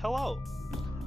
Hello,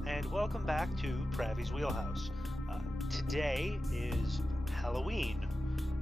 and welcome back to Pravil's Wheelhouse. Today is Halloween,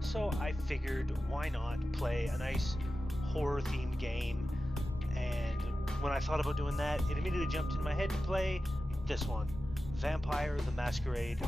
so I figured why not play a nice horror-themed game, and when I thought about doing that, it immediately jumped in my head to play this one, Vampire the Masquerade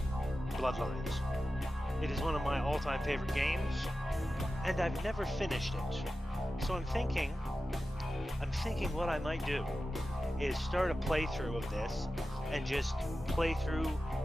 Bloodlines. It is one of my all-time favorite games, and I've never finished it. So I'm thinking what I might do is start a playthrough of this and just play through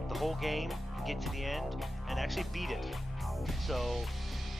the whole game, get to the end, and actually beat it. So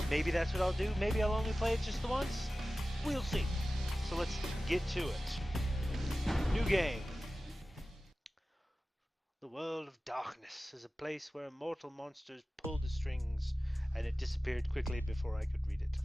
maybe that's what I'll do. Maybe I'll only play it just the once. We'll see. So let's get to it. New game. The world of darkness is a place where immortal monsters pull the strings, and it disappeared quickly before I could read it.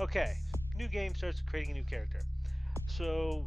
Okay, new game starts creating a new character. So,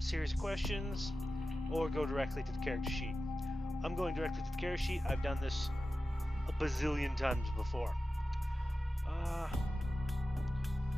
series of questions, or go directly to the character sheet. I'm going directly to the character sheet. I've done this a bazillion times before.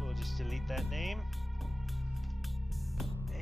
We'll just delete that name.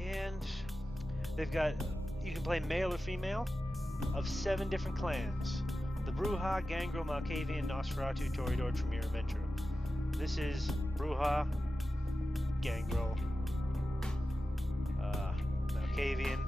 And they've got, you can play male or female of 7 different clans. The Bruja, Gangrel, Malkavian, Nosferatu, Toreador, Tremere, Ventrue. This is Bruja, Gangrel, Malkavian,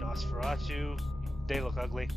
Nosferatu. They look ugly.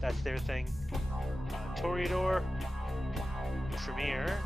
That's their thing. Toreador, Tremere,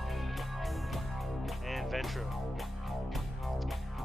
and Ventrue.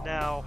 Now,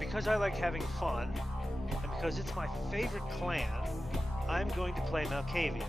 because I like having fun, and because it's my favorite clan, I'm going to play Malkavian.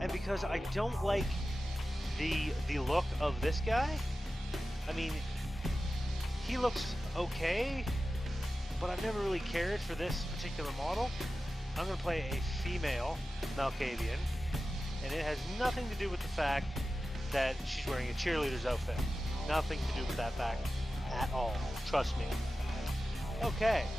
And because I don't like the look of this guy, I mean, he looks okay, but I've never really cared for this particular model. I'm going to play a female Malkavian, and it has nothing to do with the fact that she's wearing a cheerleader's outfit. Nothing to do with that fact at all. Trust me. Okay.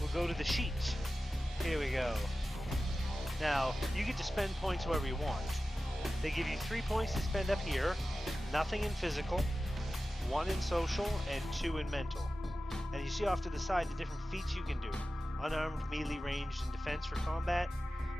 We'll go to the sheet. Here we go. Now, you get to spend points however you want. They give you 3 points to spend up here, nothing in physical, 1 in social, and 2 in mental. And you see off to the side the different feats you can do. Unarmed, melee, ranged, and defense for combat,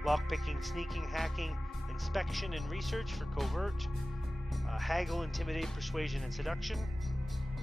lockpicking, sneaking, hacking, inspection, and research for covert, haggle, intimidate, persuasion, and seduction,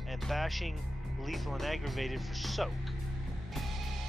and bashing, lethal, and aggravated for soak.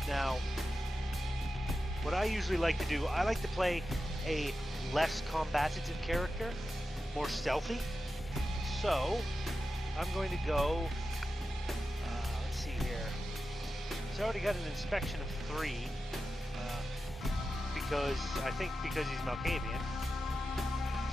Now, what I usually like to do, I like to play a less combative character, more stealthy. So, I'm going to go, let's see here. He's already got an inspection of 3, because he's Malkavian.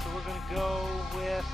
So we're going to go with,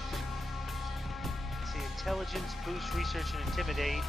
let's see, intelligence boosts research and intimidate.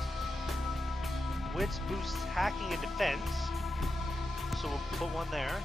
Wits boosts hacking and defense. So we'll put 1 there.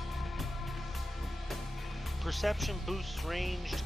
Perception boosts ranged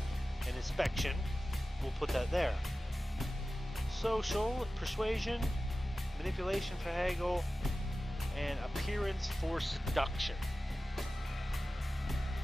and inspection. We'll put that there. Social, persuasion, manipulation for haggle, and appearance for seduction.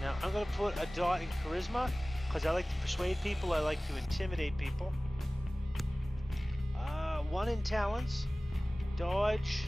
Now I'm going to put a dot in charisma because I like to persuade people, I like to intimidate people. 1 in talents. Dodge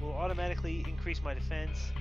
will automatically increase my defense.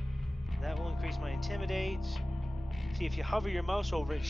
That will increase my intimidate. See, if you hover your mouse over it,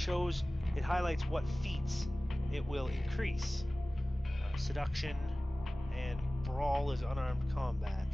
it highlights what feats it will increase. Seduction and brawl is unarmed combat.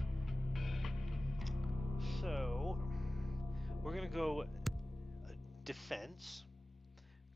So we're gonna go defense,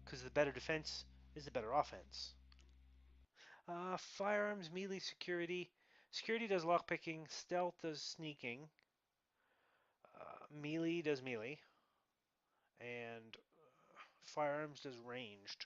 because the better defense is the better offense. Firearms, melee, security. Security does lockpicking, stealth does sneaking, melee does melee, and firearms does ranged.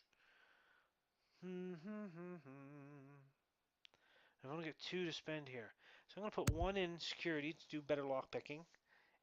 I've only got 2 to spend here. So I'm going to put 1 in security to do better lockpicking,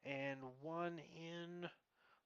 and 1 in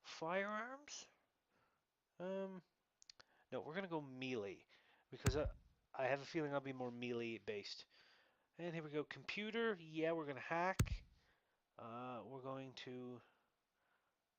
firearms. No, we're going to go melee, because I have a feeling I'll be more melee based. And here we go, computer. Yeah, we're going to hack. We're going to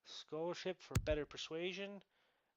scholarship for better persuasion,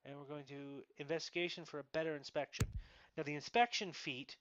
and we're going to investigation for a better inspection. Now the inspection feat,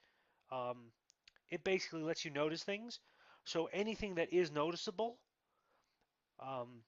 it basically lets you notice things, So anything that is noticeable, um,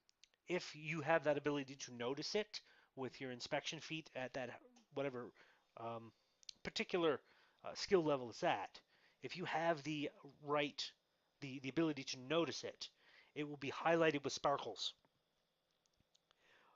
if you have that ability to notice it with your inspection feat at that whatever um, particular skill level it's at, if you have the right, the ability to notice it, it will be highlighted with sparkles,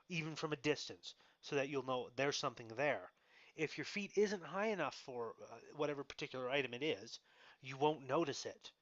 even from a distance, so that you'll know there's something there. If your feat isn't high enough for whatever particular item it is, you won't notice it.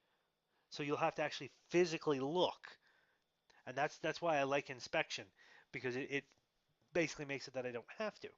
So you'll have to actually physically look, and that's why I like inspection, because it basically makes it that I don't have to.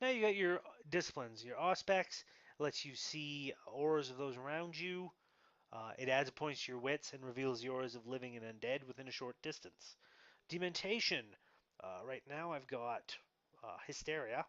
Now you got your disciplines, your auspex lets you see auras of those around you. It adds points to your wits and reveals the auras of living and undead within a short distance. Dementation. Right now I've got hysteria,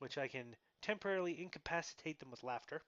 which I can temporarily incapacitate them with laughter.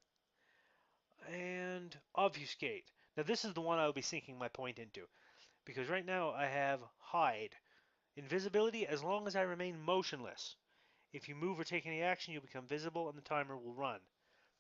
And obfuscate. Now this is the one I'll be sinking my point into, because right now I have hide. Invisibility as long as I remain motionless. If you move or take any action, you'll become visible and the timer will run.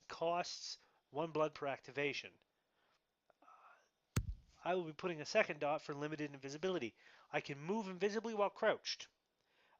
Costs 1 blood per activation. I will be putting a second dot for limited invisibility. I can move invisibly while crouched.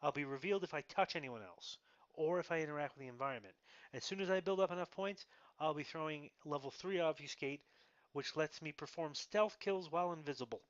I'll be revealed if I touch anyone else, or if I interact with the environment. As soon as I build up enough points, I'll be throwing level 3 Obfuscate, which lets me perform stealth kills while invisible.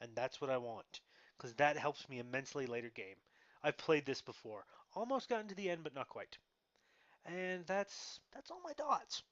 And that's what I want, because that helps me immensely later game. I've played this before. Almost gotten to the end, but not quite. And that's all my dots.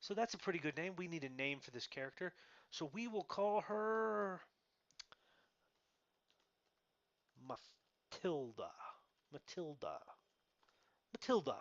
So that's a pretty good name. We need a name for this character. So we will call her Matilda. Matilda. Matilda.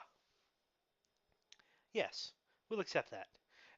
Yes, we'll accept that.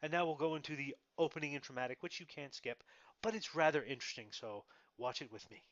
And now we'll go into the opening and dramatic, which you can't skip, but it's rather interesting, so watch it with me.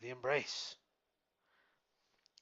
The Embrace.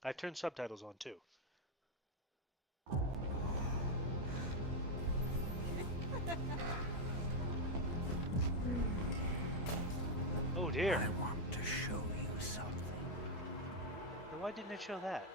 I've turned subtitles on too. Oh dear. I want to show you something. Then why didn't it show that?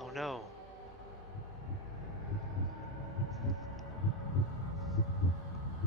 Oh no.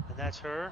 And that's her.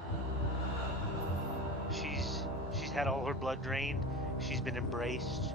She's had all her blood drained. She's been embraced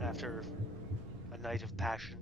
after a night of passion.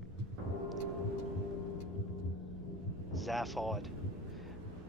Zaphod.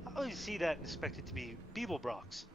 I always see that and expect it to be Beeblebrox.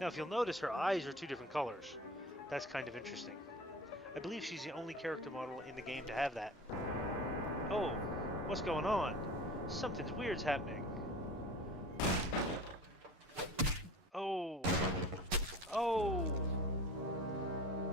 Now, if you'll notice, her eyes are 2 different colors. That's kind of interesting. I believe she's the only character model in the game to have that. Oh, what's going on? Something's weird's happening. Oh. Oh.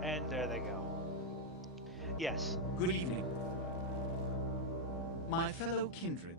And there they go. Yes. Good evening. My fellow kindred,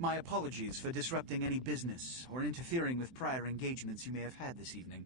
my apologies for disrupting any business or interfering with prior engagements you may have had this evening.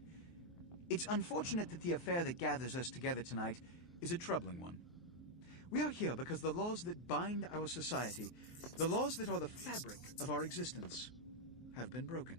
It's unfortunate that the affair that gathers us together tonight is a troubling one. We are here because the laws that bind our society, the laws that are the fabric of our existence, have been broken.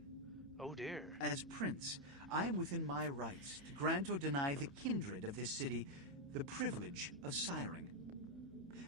Oh dear. As Prince, I am within my rights to grant or deny the kindred of this city the privilege of siring.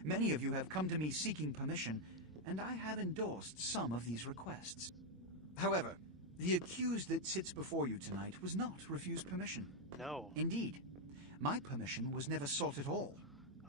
Many of you have come to me seeking permission, and I have endorsed some of these requests. However, the accused that sits before you tonight was not refused permission. No. Indeed, my permission was never sought at all.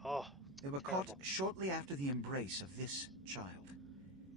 Oh, They were terrible. caught shortly after the embrace of this child.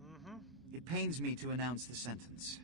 Mm-hmm. It pains me to announce the sentence,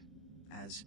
as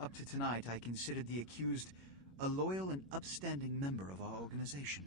up to tonight I considered the accused a loyal and upstanding member of our organization.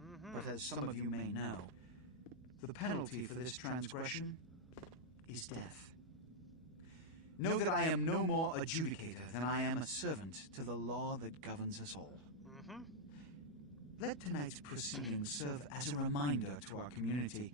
Mm-hmm. But as some of you may know, the penalty for this transgression is death. Know that I am no more adjudicator than I am a servant to the law that governs us all. Mm-hmm. Let tonight's proceedings serve as a reminder to our community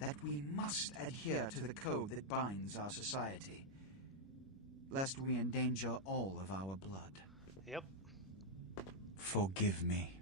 that we must adhere to the code that binds our society, lest we endanger all of our blood. Yep. Forgive me.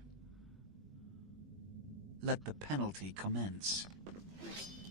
Let the penalty commence.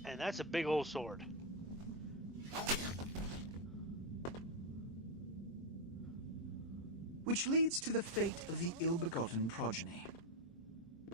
And that's a big old sword. Which leads to the fate of the ill-begotten progeny.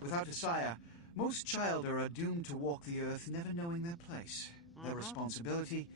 Without a sire, most children are doomed to walk the earth never knowing their place. their responsibility,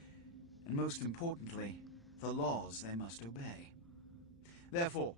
and most importantly, the laws they must obey. Therefore,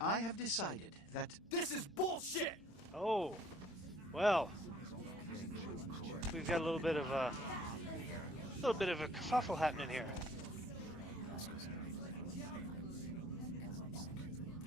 I have decided that this is bullshit! Oh, well, we've got a little bit of a kerfuffle happening here.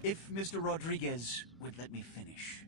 If Mr. Rodriguez would let me finish.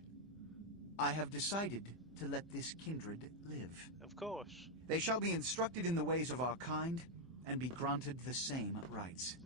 I have decided to let this kindred live. Of course. They shall be instructed in the ways of our kind, and be granted the same rights.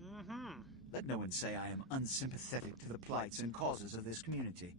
Let no one say I am unsympathetic to the plights and causes of this community.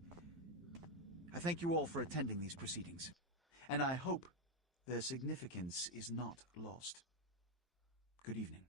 I thank you all for attending these proceedings, and I hope their significance is not lost. Good evening.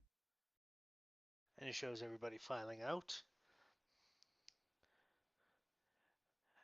And it shows everybody filing out.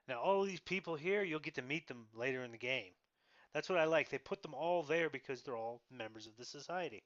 Now, all of these people here, you'll get to meet them later in the game. That's what I like. They put them all there because they're all members of the society.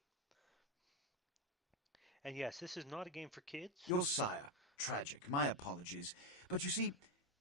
And yes, this is not a game for kids. Your sire. Tragic. My apologies. But you see,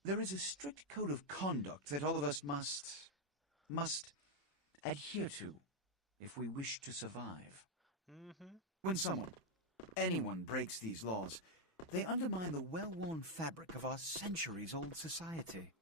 there is a strict code of conduct that all of us must adhere to if we wish to survive. When anyone breaks these laws, they undermine the well-worn fabric of our centuries-old society.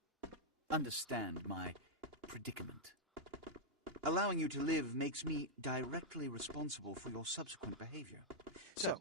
Understand my predicament. Allowing you to live makes me directly responsible for your subsequent behavior. So,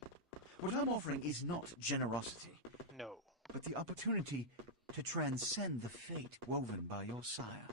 what I'm offering is not generosity. No. But the opportunity to transcend the fate woven by your sire.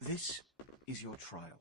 This is your trial.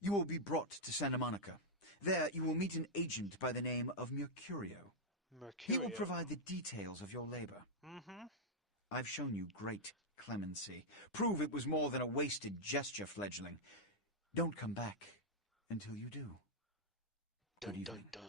You will be brought to Santa Monica. There you will meet an agent by the name of Mercurio. He will provide the details of your labor. I've shown you great clemency. Prove it was more than a wasted gesture, fledgling. Don't come back until you do. Dun, dun, dun.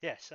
Yes,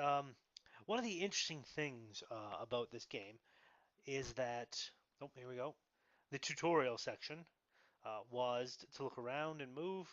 one of the interesting things about this game is that, oh, here we go. The tutorial section was to look around and move,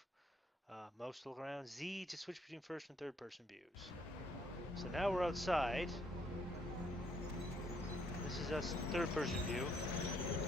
mouse to look around, Z to switch between first and third person views. So now we're outside. This is us third person view,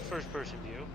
first person view.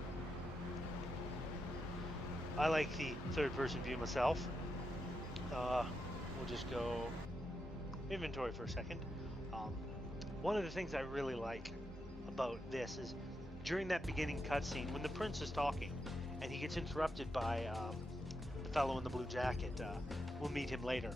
I like the third person view myself. We'll just go inventory for a second. One of the things I really like about this is during that beginning cutscene when the prince is talking and he gets interrupted by the fellow in the blue jacket. We'll meet him later.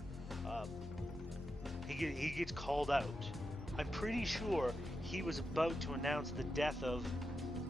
He gets called out. I'm pretty sure he was about to announce the death of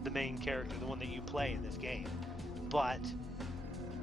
the main character, the one that you play in this game. But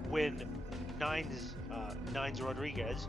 when Nines Rodriguez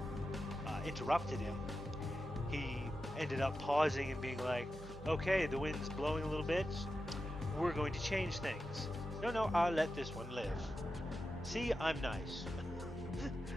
interrupted him, he ended up pausing and being like, okay, the wind's blowing a little bit, we're going to change things. No, I'll let this one live. See, I'm nice.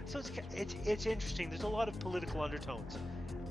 So it's interesting. There's a lot of political undertones,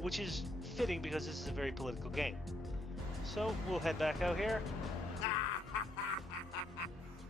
which is fitting because this is a very political game. So we'll head back out here.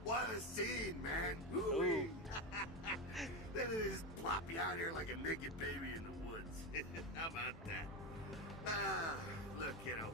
What a scene, man. Ooh. Then they just plop you out here like a naked baby in the woods. How about that? Look, kiddo,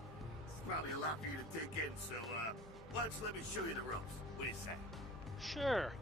it's probably a lot for you to take in, so why don't you let me show you the ropes? What do you say? Sure.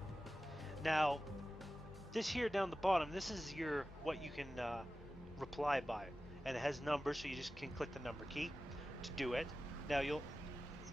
Now, this here down the bottom, this is what you can reply by, and it has numbers, so you just can click the number key to do it. Now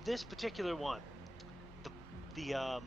this particular one, the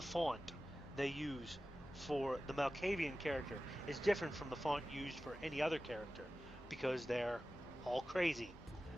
font they use for the Malkavian character is different from the font used for any other character because they're all crazy.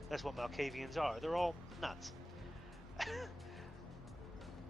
That's what Malkavians are. They're all nuts.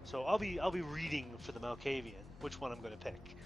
So I'll be reading for the Malkavian which one I'm going to pick.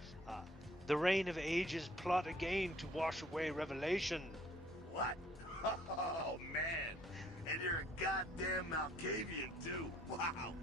The Reign of Ages plot again to wash away revelation. What? Oh, man. And you're a goddamn Malkavian, too. Wow.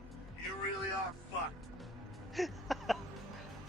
You really are fucked.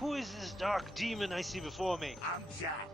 Who is this dark demon I see before me? I'm Jack.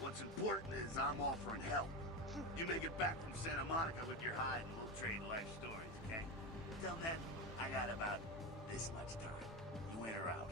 What's important is I'm offering help. You make it back from Santa Monica with your hide and we'll trade life stories, okay? Till then, I got about this much time. You in or out?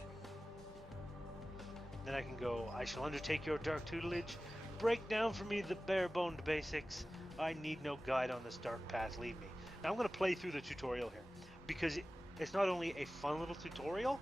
Then I can go, I shall undertake your dark tutelage. Break down for me the bare-boned basics. I need no guide on this dark path. Lead me. Now I'm going to play through the tutorial here because it's not only a fun little tutorial,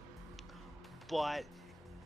but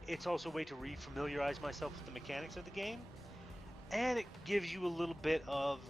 It's also a way to re-familiarize myself with the mechanics of the game, and it gives you a little bit of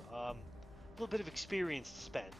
experience to spend,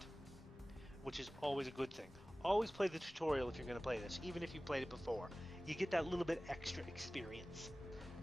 which is always a good thing. Always play the tutorial if you're going to play this, even if you played it before. You get that little bit extra experience.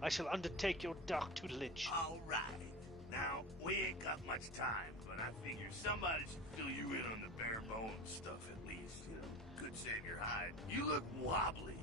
I shall undertake your dark tutelage. All right. Now, we ain't got much time, but I figure somebody should fill you in on the bare bones stuff at least. You know, could save your hide. You look wobbly.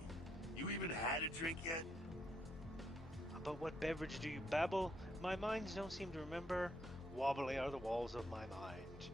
You even had a drink yet? About what beverage do you babble? My minds don't seem to remember. Wobbly are the walls of my mind.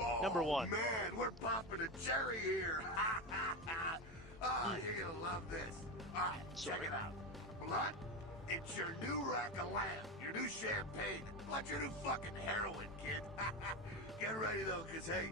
Oh, Number 1. Man, we're popping a cherry here. Oh, you're gonna love this. All right, check it out. Blood, it's your new rack of lamb, your new champagne, like your new fucking heroin, kid. Get ready though, cause hey,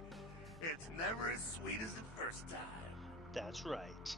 it's never as sweet as the first time. That's right.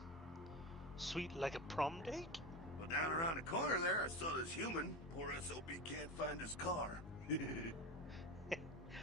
Sweet like a prom date? Well, down around the corner there, I saw this human. Poor SOB can't find his car.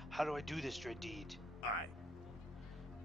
How do I do this, dread deed? All right.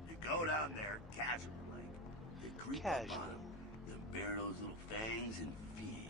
You go down there, casual like. You creep Casual. up on him, then bare those little fangs and feed.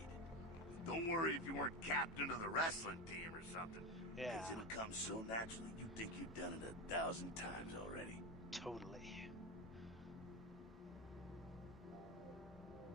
Don't worry if you weren't captain of the wrestling team or something. Yeah. Because it'll come so naturally, you think you've done it 1,000 times already. Totally.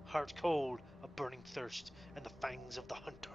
Heart cold, a burning thirst, and the fangs of the hunter.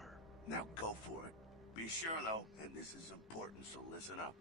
Now go for it. Be sure though, and this is important, so listen up.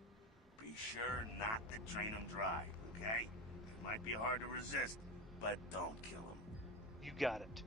Be sure not to drain him dry, okay? It might be hard to resist, but don't kill him. You got it.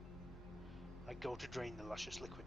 I go to drain the luscious liquid.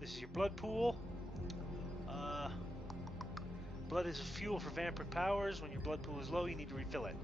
This is your blood pool. Blood is a fuel for vampiric powers. When your blood pool is low, you need to refill it.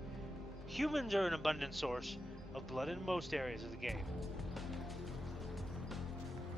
Humans are an abundant source of blood in most areas of the game.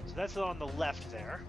So that's on the left there.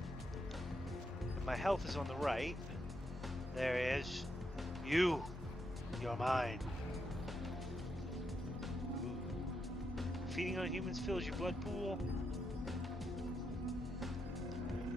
And my health is on the right. There is you. You're mine. Ooh. Feeding on humans fills your blood pool.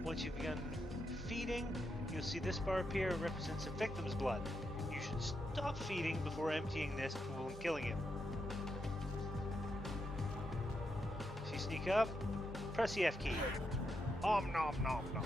Once you've begun feeding, you'll see this bar appear. It represents a victim's blood. You should stop feeding before emptying this pool and killing him. So you sneak up, press the F key. Om nom nom nom.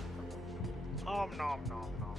Om nom nom nom.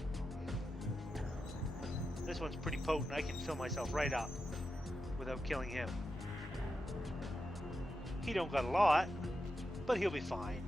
This one's pretty potent. I can fill myself right up without killing him. He don't got a lot, but he'll be fine.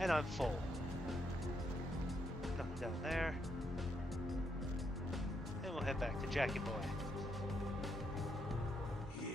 And I'm full. Nothing down there. And we'll head back to Jackie Boy. Yeah.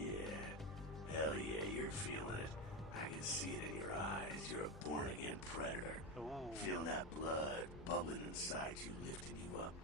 Yeah. Hell yeah, you're feeling it. I can see it in your eyes. You're a born-again predator. Ooh. Feel that blood bubbling inside you, lifting you up.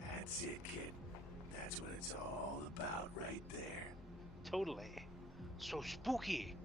That's it, kid. That's what it's all about right there. Totally. So spooky.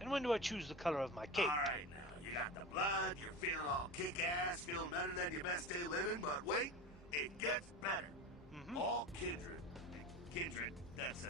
And when do I choose the color of my cape? All right, now. You got the blood, you're feeling all kick-ass, feeling better than your best day living, but wait, it gets better. Mm-hmm. All kindred, that's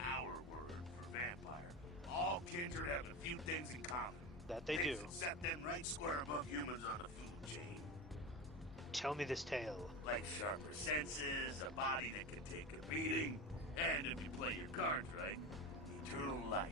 our word for vampire. All kindred have a few things in common. That they do. Set them right square above humans on the food chain. Tell me this tale. Like sharper senses, a body that can take a beating, and if you play your cards right, eternal life.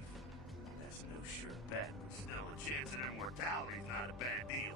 That's no sure bet, but still a chance at immortality's not a bad deal.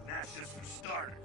And that's just for starters.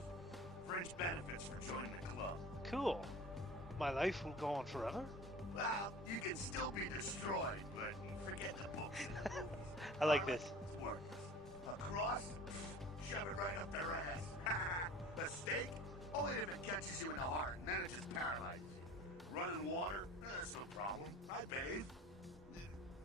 Fringe benefits for joining the club. Cool. My life will go on forever? Well, you can still be destroyed, but forget the book and the movies. I like this. It's worthless. A cross? Shove it right up their ass. A stake? Only if it catches you in the heart, and then it just paralyzes you. Running water? That's no problem. I bathe.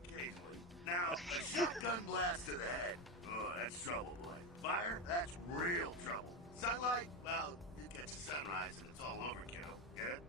Occasionally. Now, a shotgun blast to the head. Oh, that's trouble, boy. Fire? That's real trouble. Sunlight? Well, you catch the sunrise and it's all overkill. Get it?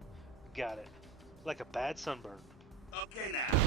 Got it. Like a bad sunburn. Okay, now.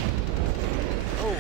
Oh.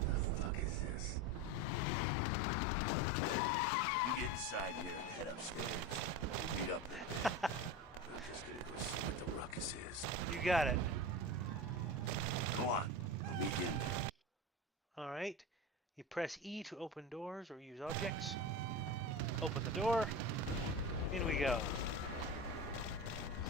The fuck is this? You get inside here and head upstairs. Meet up there. I'm just gonna go see what the ruckus is. You got it. Go on. I'll meet you in there. Alright. You press E to open doors or use objects. Open the door. In we go.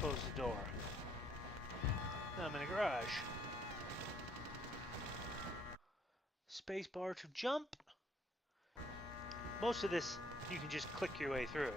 Close the door. Now I'm in a garage. space bar to jump. Most of this you can just click your way through.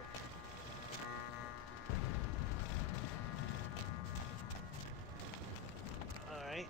Alright.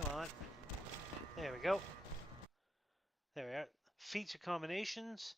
Come on. There we go. There we are. Feats or combinations.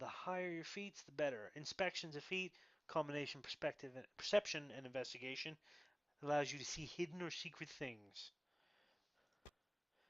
The higher your feats, the better. Inspections of feat, combination, perception, and investigation allows you to see hidden or secret things.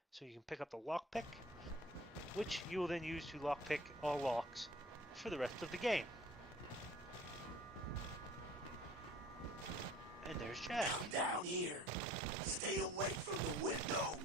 So you can pick up the lockpick, which you will then use to lockpick all locks for the rest of the game. And there's Chad. Come down here. Stay away from the windows.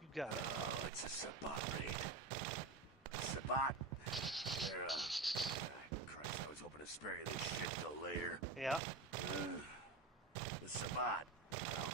You got it. Oh, it's a Sabbat raid. Sabbat? They're, Christ, I was hoping to spare you this shit till later. Yeah. The Sabbat. Well,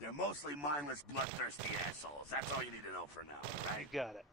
they're mostly mindless, bloodthirsty assholes. That's all you need to know for now, right? You got it.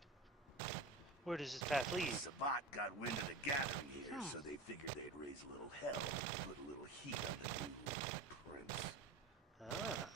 Where does this path lead? Sabbat got wind of the gathering here, so they figured they'd raise a little hell, put a little heat on the new prince. Ah.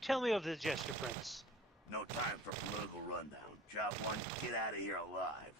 Tell me of the Jester Prince. No time for political rundown. Job one, get out of here alive.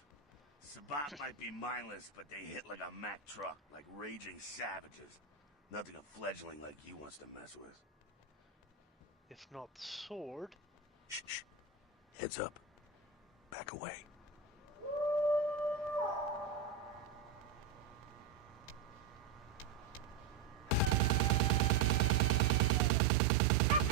Sabbat might be mindless, but they hit like a Mack truck, like raging savages. Nothing a fledgling like you wants to mess with. If not the sword. Shh, shh. Heads up. Back away.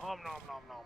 Nom nom nom nom.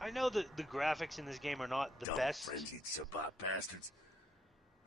I know that the graphics in this game are not the Dumb best. frenzied Sabbat bastards.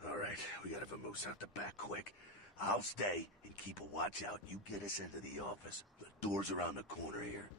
Alright, we gotta vamoose out the back quick. I'll stay and keep a watch out. You get us into the office. The door's around the corner here.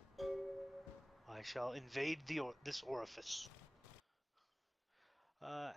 I shall invade this orifice.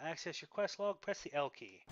Access your quest log, press the L key.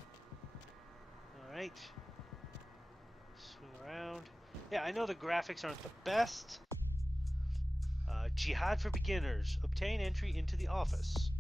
Alright. Swing around. Yeah, I know the graphics aren't the best. Jihad for beginners. Obtain entry into the office.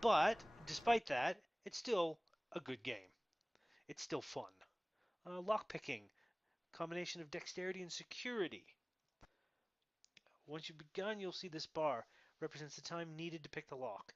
But, despite that, it's still a good game. It's still fun. Lockpicking. Combination of dexterity and security. Once you've begun, you'll see this bar. Represents the time needed to pick the lock.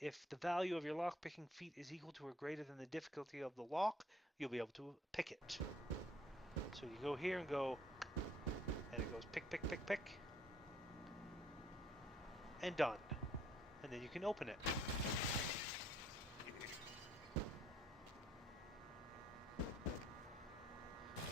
If the value of your lockpicking feat is equal to or greater than the difficulty of the lock, you'll be able to pick it. So you go here and go, and it goes pick, pick, pick, pick, and done. And then you can open it.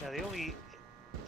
Now the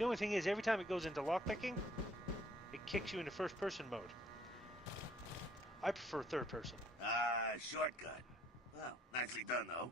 only thing is, every time it goes into lockpicking, it kicks you into first-person mode. I prefer third-person. Shortcut. Well, nicely done, though.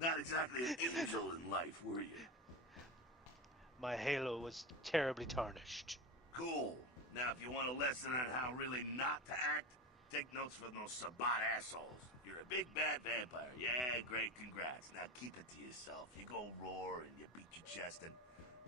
Not exactly an angel in life, were you? My halo was terribly tarnished. Cool. Now, if you want a lesson on how really not to act, take notes from those Sabbat assholes. You're a big bad vampire. Yeah, great, congrats. Now keep it to yourself. You go roar and you beat your chest, and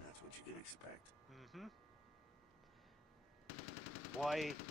that's what you can expect. Mm-hmm.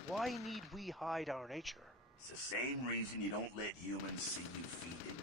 Why need we hide our nature? It's the same reason you don't let humans see you feeding.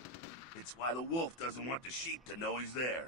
It's why the wolf doesn't want the sheep to know he's there.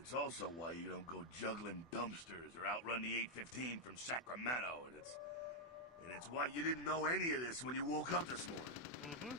It's also why you don't go juggling dumpsters or outrun the 815 from Sacramento, and it's why you didn't know any of this when you woke up this morning. Mm-hmm.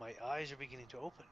My eyes are beginning to open.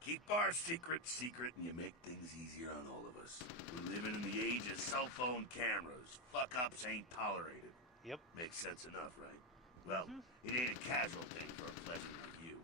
Keep our secret, and you make things easier on all of us. We're living in the age of cell phone cameras. Fuck-ups ain't tolerated. Yep. Makes sense enough, right? Well, it ain't a casual thing for a pleasant like you.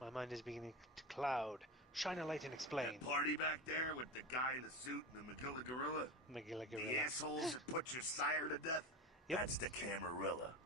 My mind is beginning to cloud. Shine a light and explain. That party back there with the guy in the suit and the Magilla Gorilla? Magilla Gorilla. The assholes that put your sire to death? Yep. That's the Camarilla.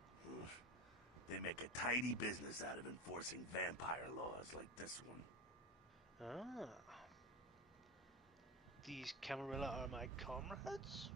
They make a tidy business out of enforcing vampire laws like this one. Ah. These Camarilla are my comrades?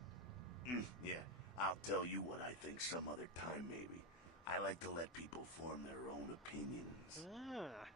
Yeah, I'll tell you what I think some other time, maybe. I like to let people form their own opinions. Ah,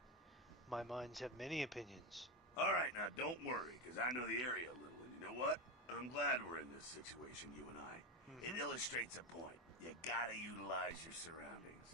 my minds have many opinions. Alright, now don't worry, because I know the area a little, and you know what? I'm glad we're in this situation, you and I. It illustrates a point. You gotta utilize your surroundings.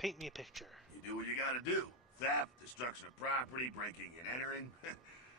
Paint me a picture. You do what you gotta do. Theft, destruction of property, breaking and entering.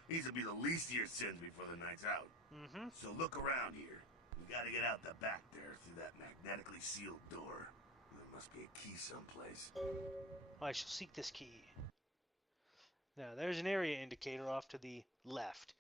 These will be the least of your sins before the night's out. So look around here. We gotta get out the back there through that magnetically sealed door. There must be a key someplace. I shall seek this key. Now, there's an area indicator off to the left.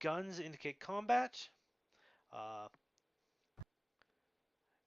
Guns indicate combat.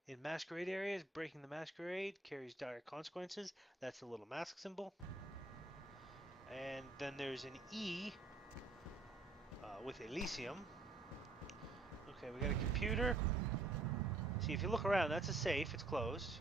In Masquerade areas, breaking the Masquerade carries dire consequences. That's the little mask symbol. And then there's an E with Elysium. Okay, we got a computer. See, if you look around, that's a safe. It's closed.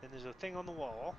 Then there's a thing on the wall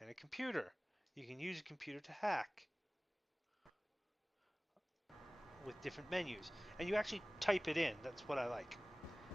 and a computer. You can use a computer to hack with different menus. And you actually type it in. That's what I like.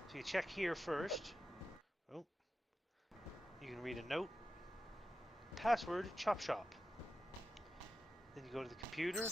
So you check here first. Oh. You can read a note. Password, Chop Shop. Then you go to the computer,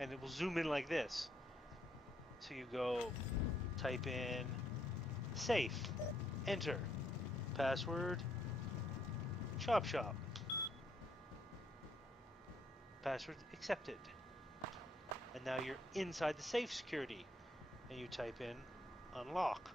and it will zoom in like this. So you go, type in, safe, enter, password, Chop Shop. Password accepted. And now you're inside the safe security, and you type in, unlock.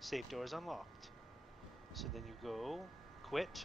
Safe door is unlocked. So then you go, quit,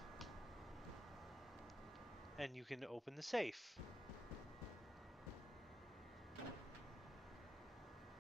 and you can open the safe.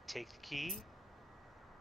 Take the key.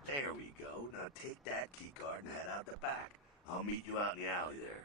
There we go. Now take that key card and head out the back. I'll meet you out in the alley there.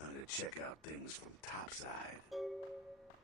I'm gonna check out things from topside.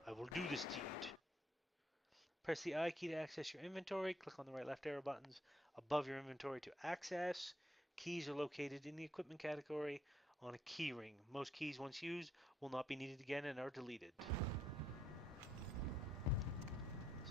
I will do this deed. Press the I key to access your inventory. Click on the right left arrow buttons above your inventory to access. Keys are located in the equipment category on a key ring. Most keys, once used, will not be needed again and are deleted.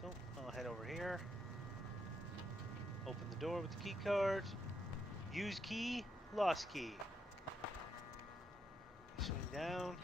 So I'll head over here. Open the door with the key card. Use key, lost key. Swing down.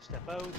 Step out.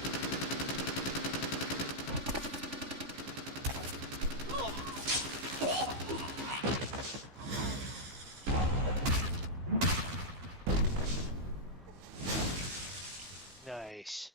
Nice.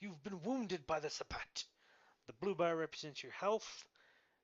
You've been wounded by the Sapat. The blue bar represents your health.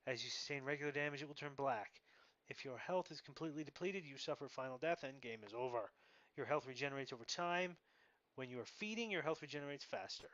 As you sustain regular damage, it will turn black. If your health is completely depleted, you suffer final death and game is over. Your health regenerates over time. When you are feeding, your health regenerates faster.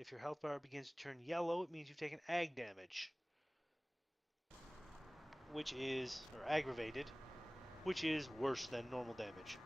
If your health bar begins to turn yellow, it means you've taken ag damage. Which is, or aggravated, which is worse than normal damage.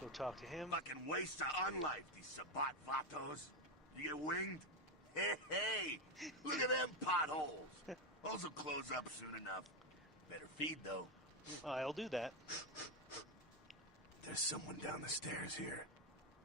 Go talk to him. Fucking waste of unlife, these Sabat Vatos. You get winged? Hey, look at them potholes. Those will close up soon enough. Better feed, though. I'll do that. There's someone down the stairs here.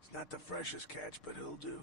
It's not the freshest catch, but he'll do.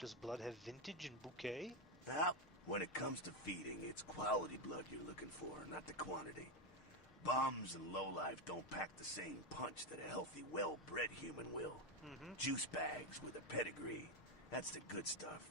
Does blood have vintage and bouquet? Well, when it comes to feeding, it's quality blood you're looking for, not the quantity. Bums and lowlife don't pack the same punch that a healthy, well-bred human will. Juice bags with a pedigree. That's the good stuff.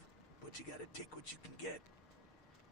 But you gotta take what you can get.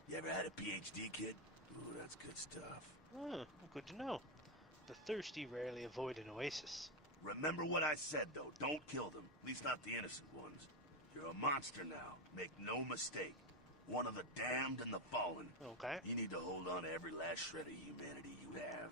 You ever had a PhD, kid? Ooh, that's good stuff. Well, good to know. The thirsty rarely avoid an oasis. Remember what I said, though. Don't kill them. At least not the innocent ones. You're a monster now. Make no mistake. One of the damned and the fallen. Okay. You need to hold on to every last shred of humanity you have.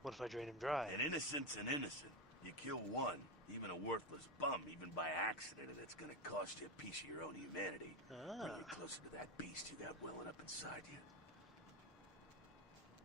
What if I drain him dry? An innocent's an innocent. You kill one, even a worthless bum, even by accident, and it's gonna cost you a piece of your own humanity. Bring you closer to that beast you got welling up inside you.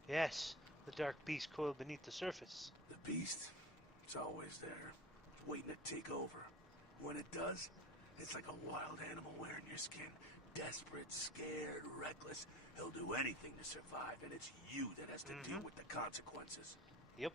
Yes, the dark beast coiled beneath the surface. The beast, it's always there, waiting to take over. When it does, it's like a wild animal wearing your skin. Desperate, scared, reckless. He'll do anything to survive, and it's you that has to deal with the consequences. Yep.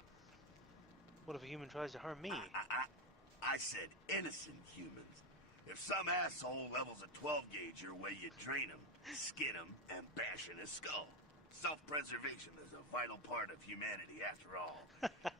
What if a human tries to harm me? I said innocent humans. If some asshole levels a 12 gauge your way, you drain him, skin him, and bash in his skull. Self-preservation is a vital part of humanity, after all.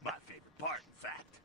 My favorite part, in fact.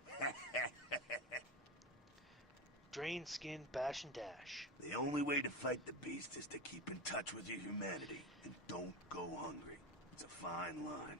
Drain, skin, bash, and dash. The only way to fight the beast is to keep in touch with your humanity, and don't go hungry. It's a fine line.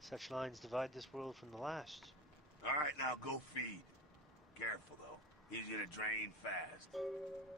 Such lines divide this world from the last. All right, now go feed. Careful, though. He's gonna drain fast.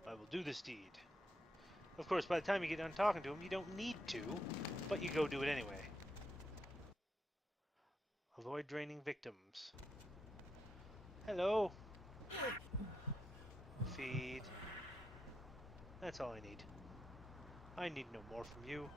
I will do this deed. Of course, by the time you get done talking to him, you don't need to, but you go do it anyway. Avoid draining victims. Hello. Feed. That's all I need. I need no more from you.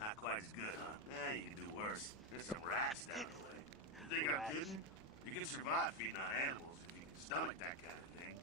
Not quite as good, huh? Eh, you can do worse. There's some rats down the way. You think I'm kidding? You can survive feeding on animals if you can stomach that kind of thing.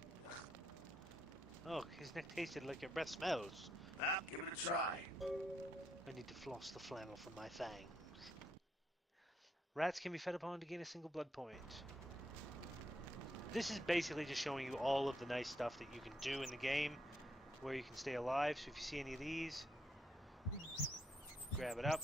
Oh, his neck tasted like your breath smells. Well, give it a try. I need to floss the flannel from my fangs. Rats can be fed upon to gain a single blood point. This is basically just showing you all of the nice stuff that you can do in the game, where you can stay alive. So if you see any of these, grab it up,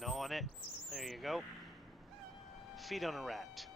gnaw on it. There you go. Feed on a rat.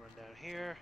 Run down here.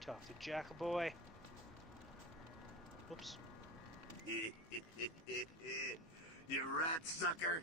Talk to Jackaboy. Whoops. You rat sucker.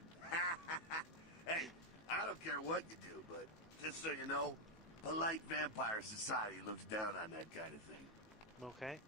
Hey, I don't care what you do, but just so you know, polite vampire society looks down on that kind of thing. Okay.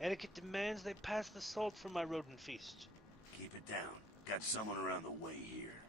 Etiquette demands they pass the salt from my rodent feast. Keep it down. Got someone around the way here.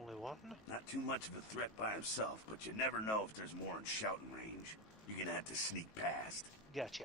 Only one? Not too much of a threat by himself, but you never know if there's more in shouting range. You're gonna have to sneak past. Gotcha.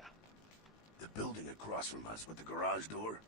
The building across from us with the garage door,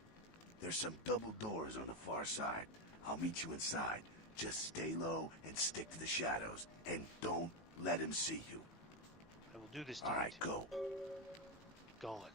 there's some double doors on the far side. I'll meet you inside. Just stay low and stick to the shadows, and don't let him see you. I will do this deed. All right, go. Gone.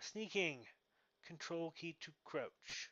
Sneaking. Control key to crouch.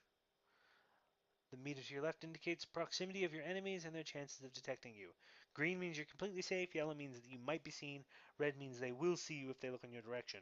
The meter to your left indicates proximity of your enemies and their chances of detecting you. Green means you're completely safe. Yellow means that you might be seen. Red means they will see you if they look in your direction.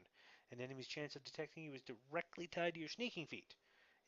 An enemy's chance of detecting you is directly tied to your sneaking feat.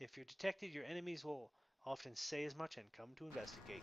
If you're detected, your enemies will often say as much and come to investigate.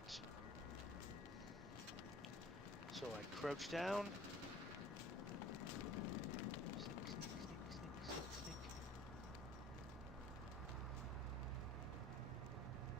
So I crouch down. Sneak, sneak, sneak, sneak, sneak, sneak.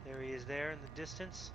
There he is there in the distance.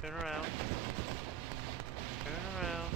Turn around. Turn around.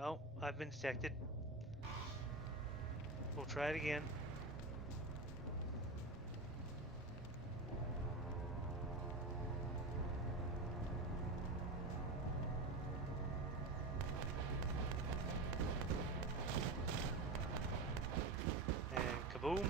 Oh, I've been detected. We'll try it again. And kaboom.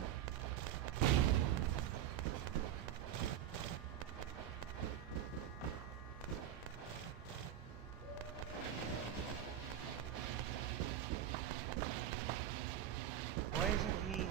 Why isn't he...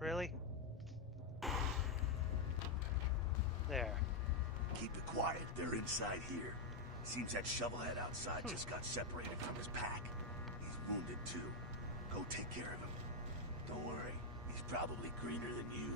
Really? There. Keep it quiet. They're inside here. Seems that shovelhead outside just got separated from his pack. He's wounded too. Go take care of him. Don't worry. He's He's probably greener than you.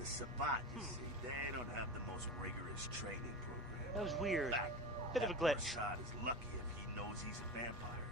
The Sabbat, you see, they don't have the most rigorous training program. That was weird. In fact, Bit of a glitch. Prashad is lucky if he knows he's a vampire.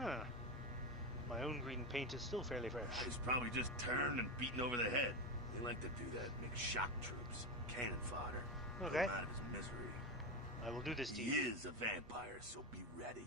Ah. My own green paint is still fairly fresh. He's probably just turned and beaten over the head. They like to do that, make shock troops, cannon fodder. Okay. Come out of his misery. I will do this to He you. is a vampire, so be ready.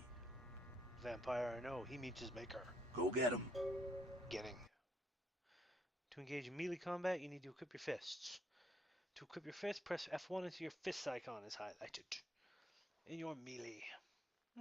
Vampire, I know. He meets his maker. Go get him. Getting. To engage in melee combat, you need to equip your fists. To equip your fist, press F1 until your fist icon is highlighted in your melee.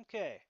Okay.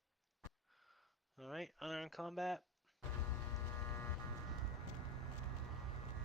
Alright, unarmed combat.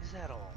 Is that all?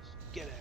Let's get out of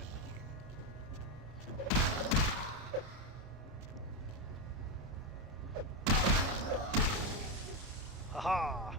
here. Haha!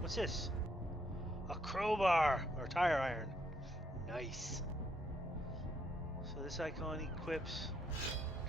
What's this? A crowbar or tire iron. Nice. So this icon equips.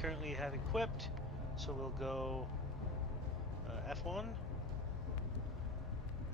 Currently have equipped. So we'll go F1.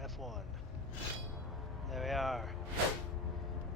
F1. There we are.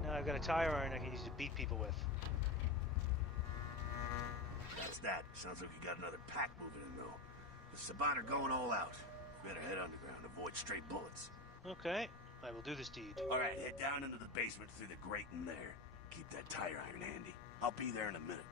Now I've got a tire iron I can use to beat people with. That's that. Sounds like you got another pack moving in, though. The Sabbat are going all out. You better head underground, avoid stray bullets. Okay, I will do this deed. Alright, head down into the basement through the grate in there. Keep that tire iron handy. I'll be there in a minute.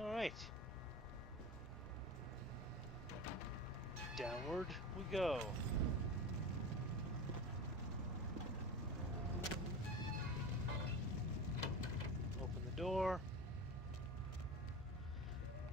Alright. Downward we go. Open the door.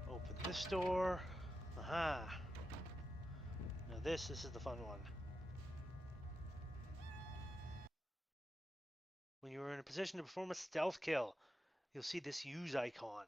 Open this door. Aha. Now this is the fun one. When you are in a position to perform a stealth kill, you'll see this use icon.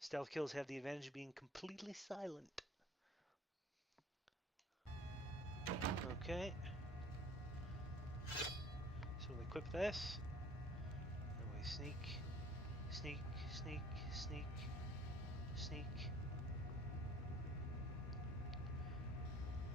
Stealth kills have the advantage of being completely silent. Okay. So we'll equip this. And we sneak, sneak, sneak, sneak, sneak.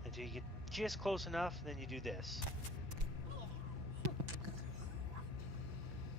Until you get just close enough, then you do this.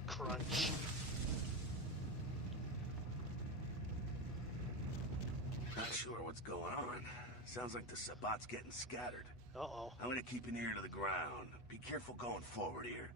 Crunch. Not sure what's going on. Sounds like the Sabbat's getting scattered. Uh-oh. I'm gonna keep an ear to the ground. Be careful going forward here.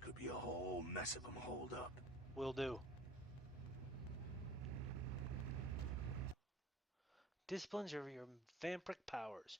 Could be a whole mess of them holed up. Will do. Disciplines are your vampiric powers.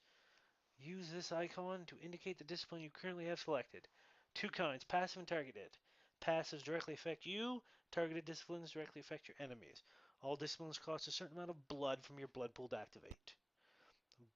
Use this icon to indicate the discipline you currently have selected. Two kinds, passive and targeted. Passives directly affect you. Targeted disciplines directly affect your enemies. All disciplines cost a certain amount of blood from your blood pool to activate.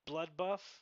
Blood buff.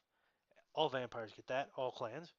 All vampires get that. All clans.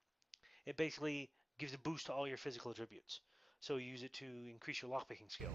It basically gives a boost to all your physical attributes. So you use it to increase your lockpicking skill,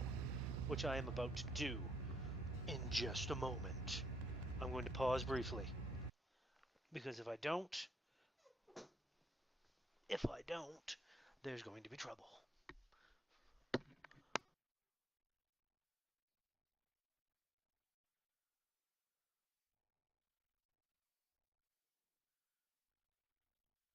which I am about to do in just a moment. I'm going to pause briefly. Because if I don't, there's going to be trouble.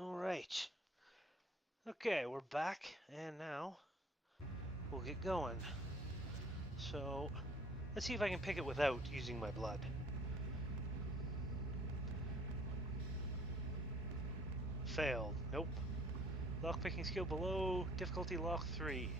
All right. Okay, we're back, and now we'll get going. So, let's see if I can pick it without using my blood. Failed. Nope. Lockpicking skill below, difficulty lock 3.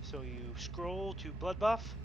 So you scroll to blood buff,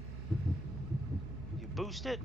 you boost it,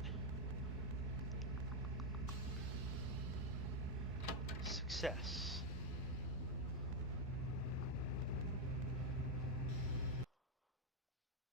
success.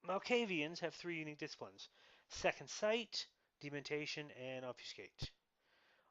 Malkavians have 3 unique disciplines: Second Sight, Dementation, and Obfuscate.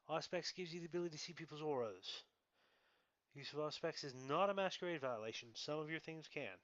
Auspex gives you the ability to see people's auras. Use of Auspex is not a Masquerade violation. Some of your things can.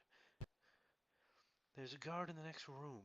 There's a guard in the next room.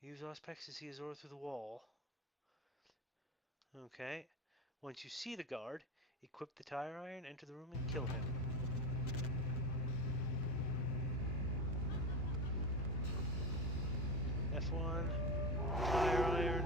Use Auspex to see his aura through the wall. Okay. Once you see the guard, equip the tire iron, enter the room, and kill him. F1, tire iron.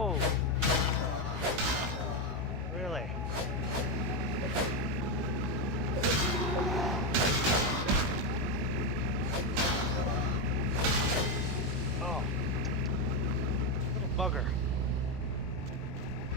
Oh! Really? Oh. Little bugger.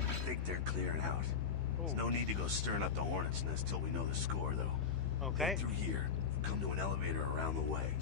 I think they're clearing out. There's no need to go stirring up the hornet's nest till we know the score, though. Okay. Head through here. Come to an elevator around the way.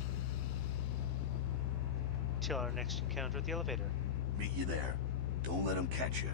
Till our next encounter at the elevator. Meet you there. Don't let them catch you.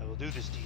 I will do this deed.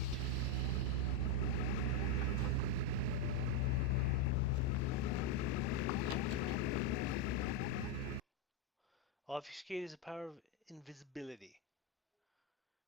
Obfuscate is a power of invisibility.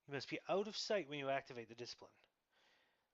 You must be out of sight when you activate the discipline.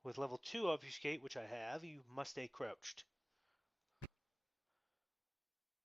With level 2 Obfuscate, which I have, you must stay crouched.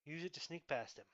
Use it to sneak past him.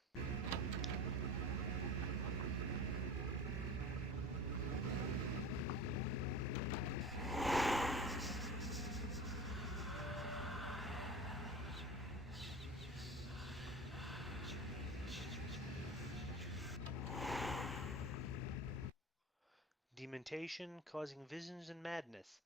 Dementation, causing visions and madness.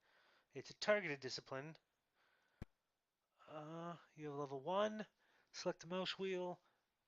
It's a targeted discipline. You have level 1. Select the mouse wheel.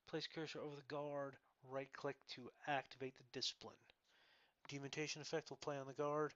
Place cursor over the guard. Right click to activate the discipline. Dementation effect will play on the guard.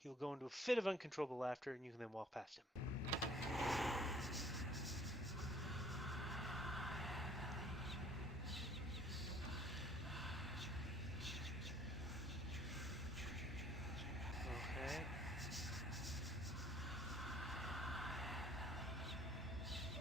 He will go into a fit of uncontrollable laughter, and you can then walk past him. Okay.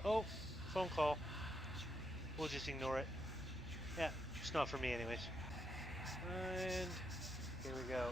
Oh, phone call. We'll just ignore it. Yeah, it's not for me anyways. And here we go.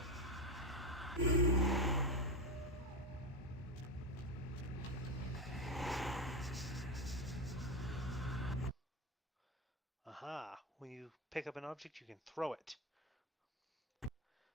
Aha, when you pick up an object, you can throw it.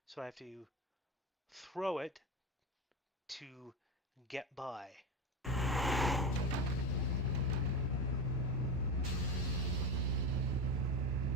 So I have to throw it to get by.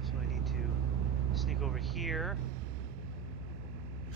So I need to sneak over here.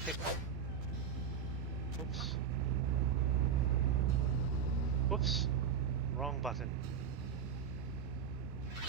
Pick. Whoops. Whoops. Wrong button.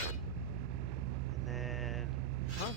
And then... Huh?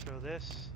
Throw this.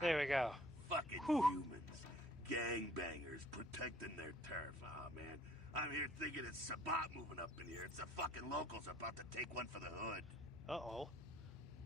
There we go. Fucking Whew. humans. Gangbangers protecting their turf. Ah, man. I'm here thinking it's Sabat moving up in here. It's the fucking locals about to take one for the hood. Uh-oh.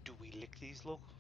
Do we lick these locals?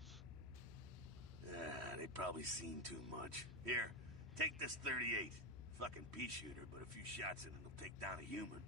They probably seen too much. Here, take this 38. Fucking pea shooter, but a few shots in it'll take down a human.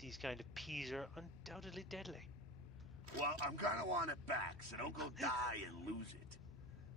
These kind of peas are undoubtedly deadly. Well, I'm gonna want it back, so don't go die and lose it.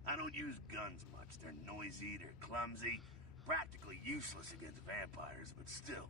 I don't use guns much. They're noisy, they're clumsy, practically useless against vampires, but still,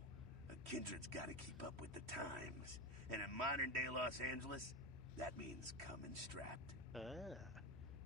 a kindred's gotta keep up with the times. And in modern-day Los Angeles, that means coming strapped. Ah.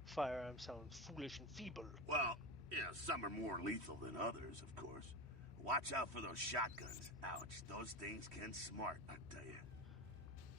Firearms sound foolish and feeble. Well, yeah, some are more lethal than others, of course. Watch out for those shotguns. Ouch, those things can smart, I tell you.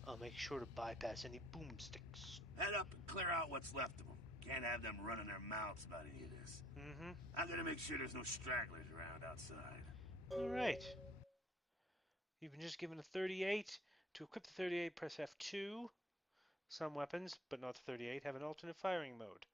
I'll make sure to bypass any boomsticks. Head up and clear out what's left of them. Can't have them running their mouths about any of this. Mm-hmm. I'm gonna make sure there's no stragglers around outside. All right. You've been just given a 38. To equip the 38, press F2. Some weapons, but not the 38, have an alternate firing mode.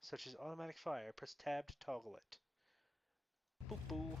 such as automatic fire. Press tab to toggle it. Boop boo.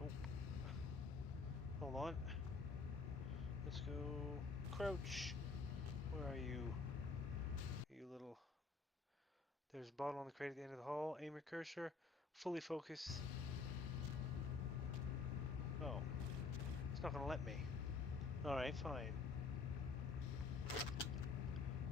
Nope. Hold on. Let's go. Crouch. Where are you? You little... There's a bottle on the crate at the end of the hall. Aim your cursor. Fully focus. Oh. It's not gonna let me. Alright, fine.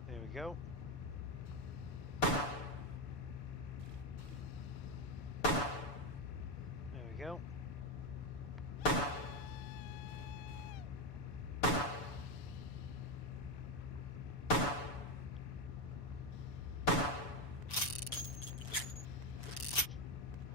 There we go. There we go.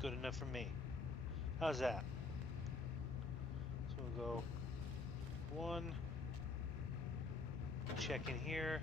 Good enough for me. How's that? So we'll go 1. Check in here.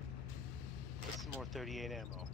Get some more 38 ammo.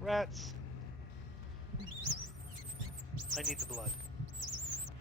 Rats! I need the blood.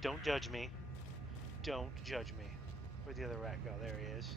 Don't judge me. Don't judge me. Where'd the other rat go? There he is.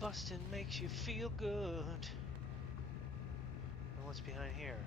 Bustin' makes you feel good. And what's behind here?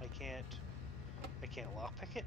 I can't lockpick it?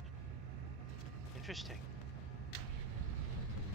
Interesting.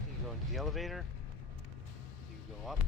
You go into the elevator. You go up.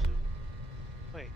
Zoom. Wait.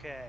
Okay.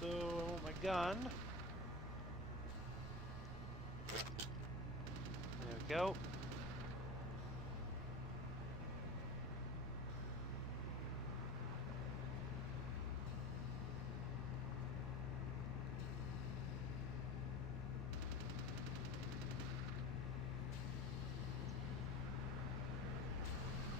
So I want my gun. There we go.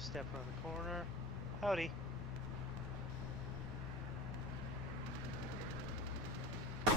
Step around the corner. Howdy.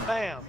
Bam!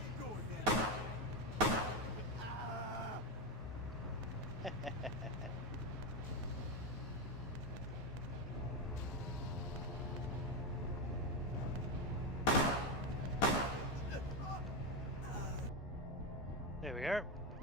There we are.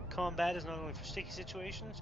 Combat is not only for sticky situations.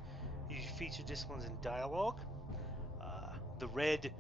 You feature disciplines in dialogue. The red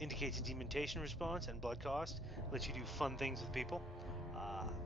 indicates demontation response and blood cost. Lets you do fun things with people.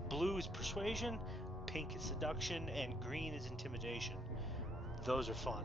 Blue is persuasion. Pink is seduction. And green is intimidation. Those are fun.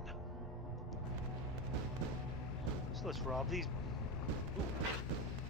So let's rob these. Ooh.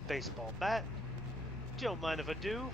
Baseball bat. Don't mind if I do.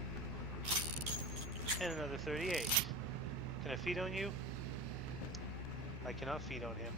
And another 38. Can I feed on you? I cannot feed on him.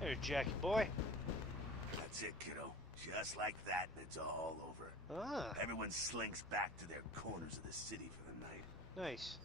There's Jackie boy. That's it, kiddo. Just like that, and it's all over. Ah, Everyone slinks back to their corners of the city for the night. nice.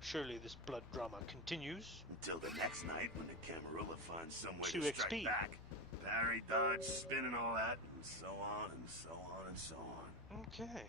Surely this blood drama continues. Until the next night when the Camarilla finds some way 2 to strike XP. back. Parry, dodge, spin and all that, and so on and so on and so on. Okay.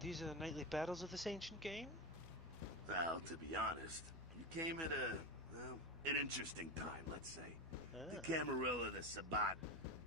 These are the nightly battles of this ancient game? Well, to be honest, you came at an interesting time, let's say. The Camarilla, the Sabat.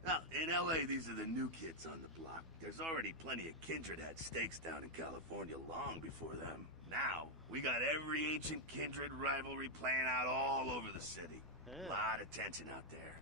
Now, in LA, these are the new kids on the block. There's already plenty of kindred had stakes down in California long before them. Now, we got every ancient kindred rivalry playing out all over the city. A lot of tension out there.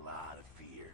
A lot of fear.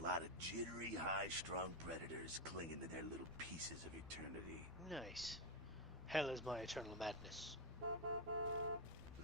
A lot of jittery, high-strung predators clinging to their little pieces of eternity. Nice. Hell is my eternal madness.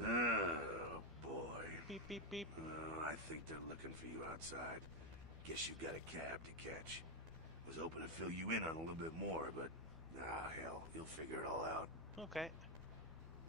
Oh, boy. Beep, beep, beep. I think they're looking for you outside. Guess you got a cab to catch. Was hoping to fill you in on a little bit more, but hell, you'll figure it all out. Okay.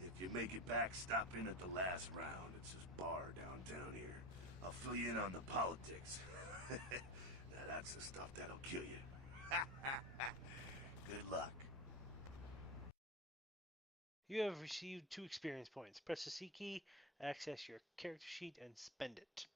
If you make it back, stop in at the last round. It's this bar downtown here. I'll fill you in on the politics. Now that's the stuff that'll kill you. Good luck. You have received 2 experience points. Press the C key, access your character sheet, and spend it.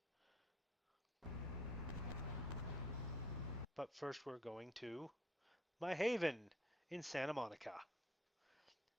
But first we're going to my haven in Santa Monica.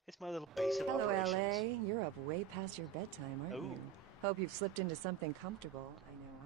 It's my little base of Hello, operations. LA. You're up way past your bedtime, aren't Ooh. you? Hope you've slipped into something comfortable. I know I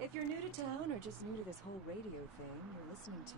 have. If you're new to town or just new to this whole radio thing, you're listening to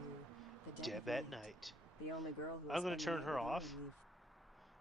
the Deb at Night. The only girl who I'm going to turn her off.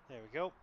There we go.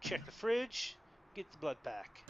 Check the fridge. Get the blood pack.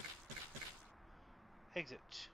Exit.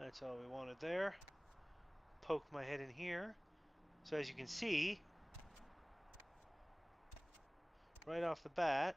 That's all we wanted there. Poke my head in here. So as you can see, right off the bat,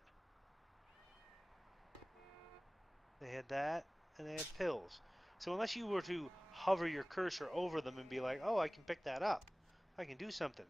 they had that, and they had pills. So unless you were to hover your cursor over them and be like, oh, I can pick that up. I can do something.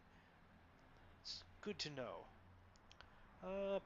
It's good to know.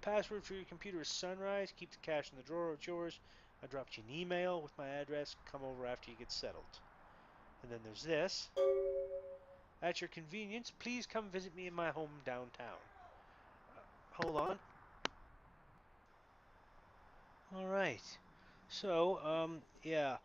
Password for your computer is Sunrise. Keep the cash in the drawer. It's yours. I dropped you an email with my address. Come over after you get settled. And then there's this. At your convenience, please come visit me in my home downtown. Hold on. Alright. So, yeah.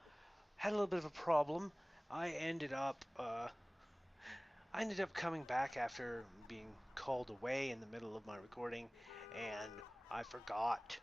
Had a little bit of a problem. I ended up coming back after being called away in the middle of my recording, and I forgot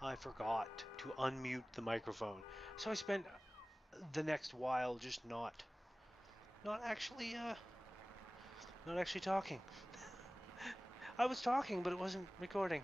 to unmute the microphone. So I spent the next while just not actually talking. I was talking, but it wasn't recording.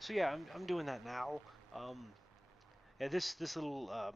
So yeah, I'm doing that now. Yeah, this little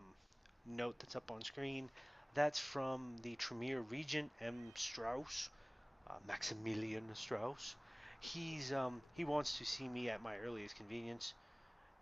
note that's up on screen, that's from the Tremere Regent M. Strauss, Maximilian Strauss. He wants to see me at my earliest convenience,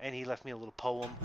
and he left me a little poem.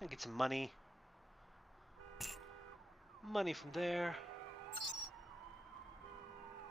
And get some money from there,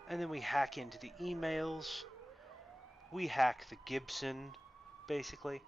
and then we hack into the emails. We hack the Gibson, basically.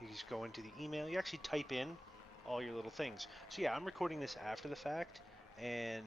You just go into the email. You actually type in all your little things. So yeah, I'm recording this after the fact, and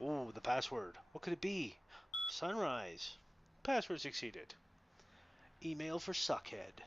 ooh, the password. What could it be? Sunrise. Password succeeded. Email for Suckhead.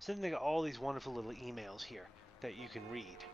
So then they got all these wonderful little emails here that you can read,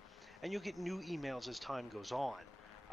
and you'll get new emails as time goes on.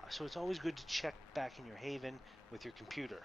So it's always good to check back in your haven with your computer.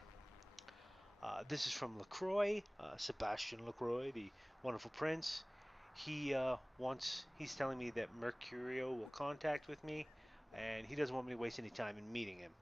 This is from LaCroix, Sebastian LaCroix, the wonderful prince. He's telling me that Mercurio will contact with me, and he doesn't want me to waste any time in meeting him.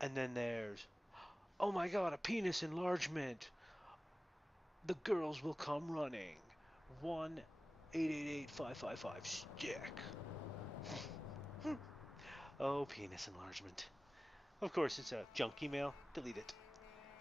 And then there's, oh my god, a penis enlargement. The girls will come running. 1-888-555-STICK. Oh, penis enlargement. Of course, it's a junk email. Delete it.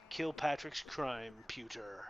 Kilpatrick's crime pewter.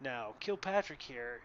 Now, Kilpatrick here,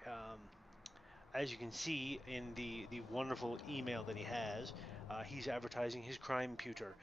as you can see in the wonderful email that he has, he's advertising his crime pewter,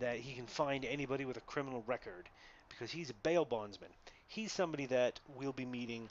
that he can find anybody with a criminal record, because he's a bail bondsman. He's somebody that we'll be meeting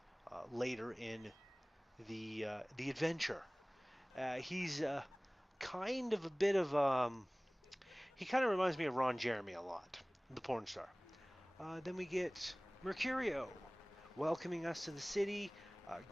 later in the adventure. He's kind of a bit of he kind of reminds me of Ron Jeremy a lot, the porn star. Then we get Mercurio welcoming us to the city,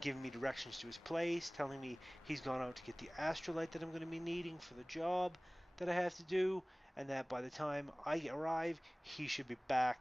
giving me directions to his place, telling me he's gone out to get the astrolite that I'm going to be needing for the job that I have to do, and that by the time I arrive, he should be back,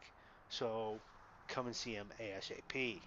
so come and see him ASAP.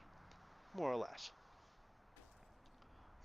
More or less.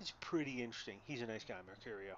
It's pretty interesting. He's a nice guy, Mercurio.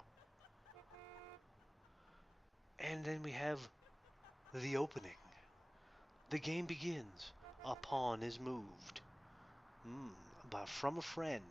And then we have the opening. The game begins. A pawn is moved. From a friend.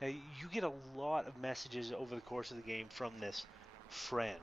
Now, you get a lot of messages over the course of the game from this friend.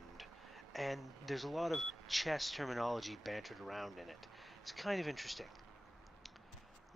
And there's a lot of chess terminology bantered around in it. It's kind of interesting.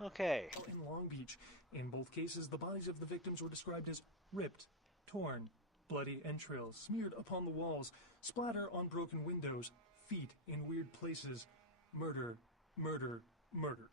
Okay. In Long Beach, in both cases, the bodies of the victims were described as ripped, torn, bloody entrails smeared upon the walls, splatter on broken windows, feet in weird places. Murder, murder, murder.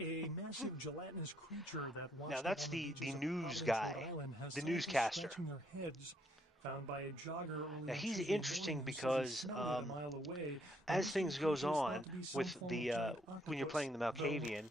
A massive gelatinous creature that washed Now up that's on the beaches of news Providence, guy, Rhode Island, has the scientists newscaster. scratching their heads. Found by a jogger earlier Now he's Tuesday interesting morning who says he because smelled it a mile away. The as mystery things goes creature is thought on to be some with form the of giant when you're octopus, playing the though Malkavian,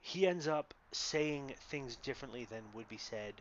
he ends up saying things differently than would be said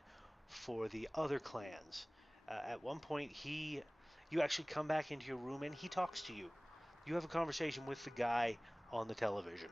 for the other clans. At one point, you actually come back into your room and he talks to you. You have a conversation with the guy on the television.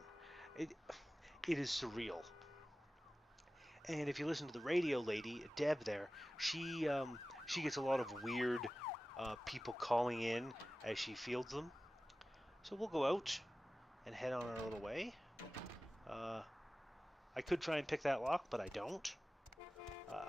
It is surreal. And if you listen to the radio lady, Deb there, she gets a lot of weird people calling in as she fields them. So we'll go out and head on our little way. I could try and pick that lock, but I don't.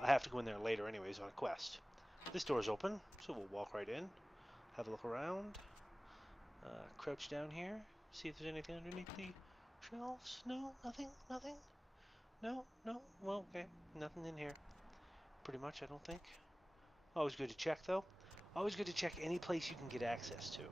I have to go in there later anyways on a quest. This door's open, so we'll walk right in, have a look around, crouch down here, see if there's anything underneath the shelves. No, nothing, nothing. No, no, well, okay, nothing in here. Pretty much, I don't think. Always good to check, though. Always good to check any place you can get access to.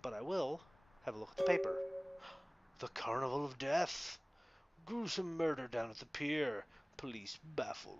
But I will have a look at the paper. The Carnival of Death. Gruesome murder down at the pier. Police baffled.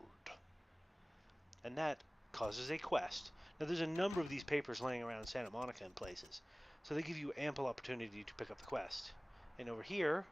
And that causes a quest. Now, there's a number of these papers laying around Santa Monica in places, so they give you ample opportunity to pick up the quest. And over here,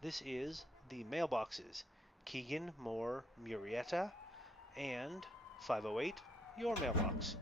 this is the mailboxes. Keegan, Moore, Murrieta, and 508, your mailbox,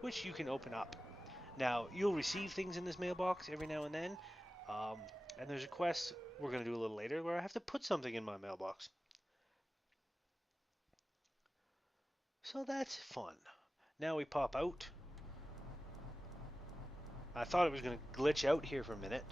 which you can open up. Now, you'll receive things in this mailbox every now and then, and there's a quest we're going to do a little later where I have to put something in my mailbox. So that's fun. Now we pop out. I thought it was going to glitch out here for a minute,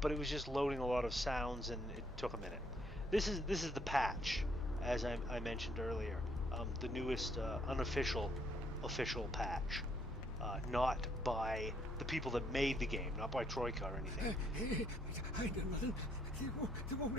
but it was just loading a lot of sounds and it took a minute. This is the patch, as I mentioned earlier, the newest unofficial official patch, not by the people that made the game, not by Troika or anything. I done nothing. They won't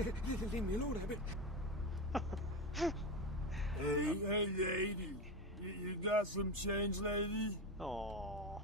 leave me alone, Abbott. Hey, lady. You got some change, lady? Aww.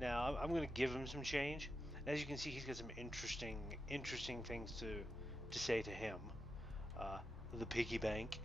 Now, I'm going to give him some change. As you can see, he's got some interesting things to say to him. The piggy bank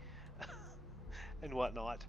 and whatnot.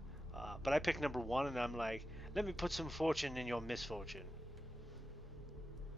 But I picked number 1, and I'm like, let me put some fortune in your misfortune.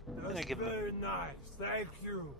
That's very nice. Thank you.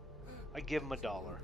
I give him $1.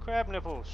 Crab nipples.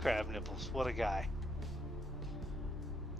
Crab nipples. What a guy.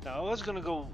Now, I was going to go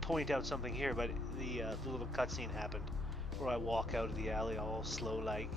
point out something here, but the little cutscene happened where I walk out of the alley all slow-like,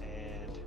and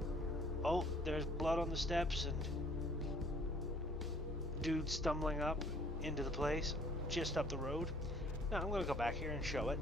oh, there's blood on the steps, and dude stumbling up into the place just up the road. Now, I'm going to go back here and show it.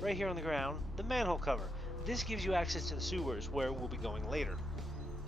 Right here on the ground, the manhole cover. This gives you access to the sewers, where we'll be going later.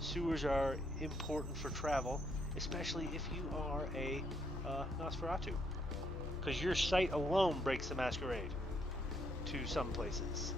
Sewers are important for travel, especially if you are a Nosferatu, because your sight alone breaks the Masquerade to some places.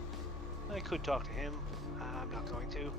I could talk to him. I'm not going to.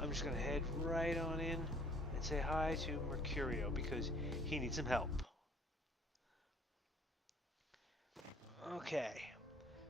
I'm just going to head right on in and say hi to Mercurio because he needs some help. Okay,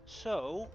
so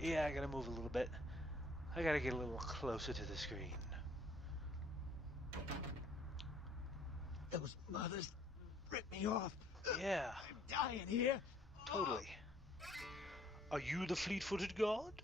yeah, I gotta move a little bit. I gotta get a little closer to the screen. Those mothers ripped me off. Yeah, I'm dying here. totally. Are you the fleet-footed god?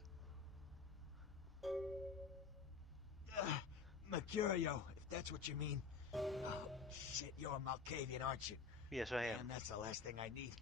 Mercurio, if that's what you mean. Oh, shit, you're a Malkavian, aren't you? Yes, I am. And that's the last thing I need.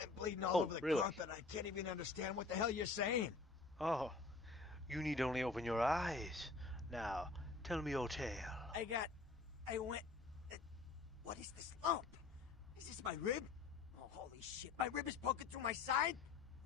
I'm bleeding all over the really? carpet. I can't even understand what the hell you're saying. Oh, you need only open your eyes. Now, tell me your tale. I went... what is this lump? Is this my rib? Oh, holy shit, my rib is poking through my side?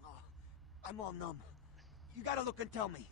Oh, I'm all numb. You gotta look and tell me.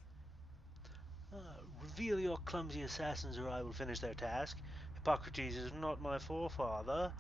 Reveal your clumsy assassins or I will finish their task. Hippocrates is not my forefather.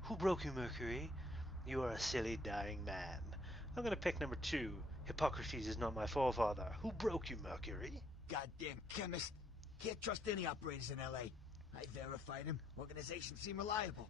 Who broke you, Mercury? You are a silly, dying man. I'm going to pick number 2. Hippocrates is not my forefather. Who broke you, Mercury? Goddamn chemist. Can't trust any operators in L.A. I verified him. Organization seem reliable.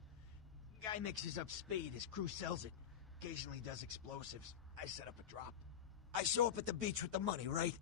Guy mixes up speed, his crew sells it. Occasionally does explosives. I set up a drop. I show up at the beach with the money, right?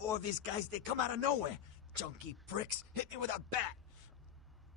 4 of these guys, they come out of nowhere. Junky pricks hit me with a bat.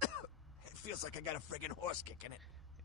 It feels like I got a friggin' horse kick in it.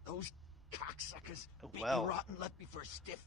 Those cocksuckers beat me rotten, left me for a stiff.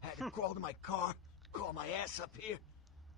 Had to crawl to my car, crawl my ass up here.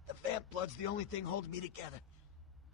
The vamp blood's the only thing holding me together.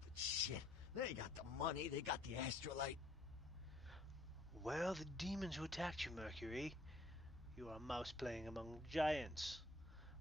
But shit, they got the money, they got the astrolite. Well, the demons who attacked you, Mercury. You are a mouse playing among giants.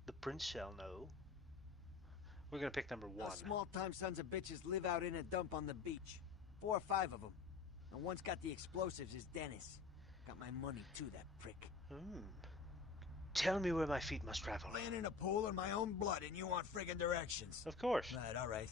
The prince shall know. We're gonna pick number 1. Those small-time sons of bitches live out in a dump on the beach. 4 or 5 of them. And one's got the explosives is Dennis. Got my money too, that prick. Tell me where my feet must travel. Laying in a pool in my own blood and you want friggin' directions. Of course. Right, all right.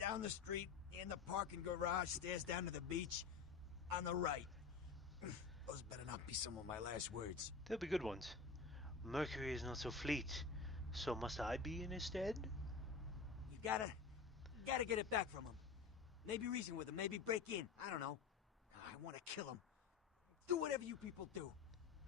Down the street, in the parking garage, stairs down to the beach. On the right. Those better not be some of my last words. They'll be good ones. Mercury is not so fleet, so must I be in his stead? You gotta get it back from him. Maybe reason with him, maybe break in. I don't know. I want to kill him. Do whatever you people do.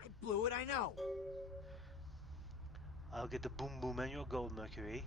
I blew it, I know. I'll get the boom boom and your gold, Mercury.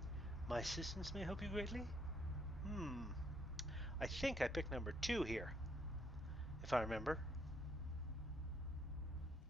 My assistance may help you greatly? I think I picked number 2 here. If I remember.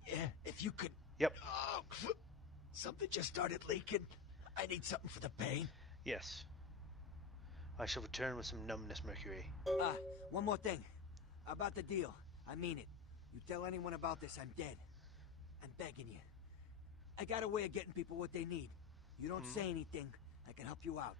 Yeah, if you could... Yep. Oh, something just started leaking. I need something for the pain. Yes. I shall return with some numbness, Mercury. One more thing. About the deal. I mean it. You tell anyone about this, I'm dead. I'm begging you. I got a way of getting people what they need. You don't say anything, I can help you out.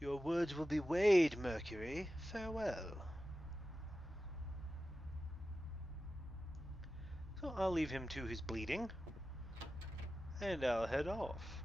Your words will be weighed, Mercury. Farewell. So I'll leave him to his bleeding, and I'll head off.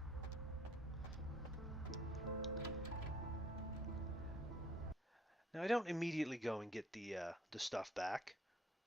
Now I don't immediately go and get the stuff back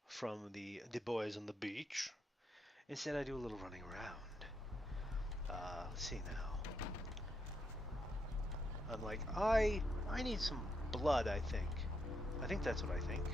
from the boys on the beach. Instead, I do a little running around. Let's see now. I'm like, I need some blood. I think that's what I think.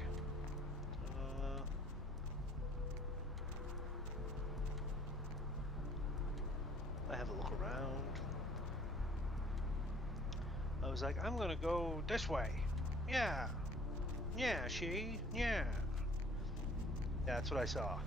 I have a look around. I was like, I'm gonna go this way. Yeah. Yeah, yeah. That's what I saw.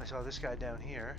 I saw this guy down here.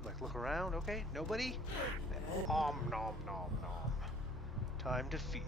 I'm like, look around, okay, nobody? Nom nom nom nom. Time to feed.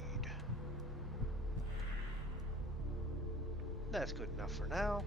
That's good enough for now.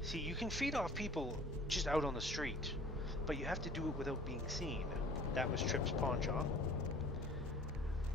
See, you can feed off people just out on the street, but you have to do it without being seen. That was Tripp's pawn shop.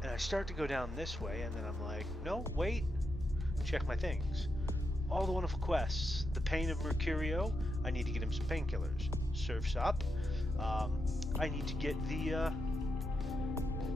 And I start to go down this way, and then I'm like, no, wait. Check my things. All the wonderful quests. The Pain of Mercurio. I need to get him some painkillers. Surf's up. I need to get the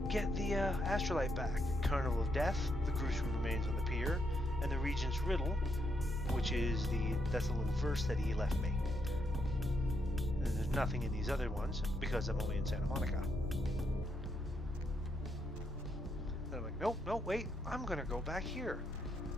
astrolite back. Carnival of Death. The gruesome remains on the pier. And the Regent's Riddle, which is that's the little verse that he left me. And there's nothing in these other ones because I'm only in Santa Monica. And I'm like, no, wait, I'm gonna go back here.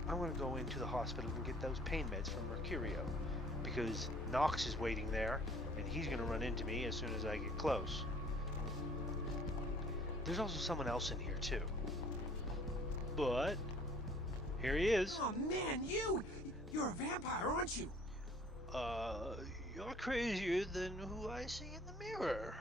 I'm gonna go into the hospital and get those pain meds from Mercurio, because Nox is waiting there, and he's gonna run into me as soon as I get close. There's also someone else in here too, but here he is. Oh man, you're a vampire, aren't you? You're crazier than who I see in the mirror.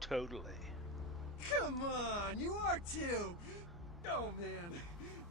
Totally. Come on, you are too. Oh man,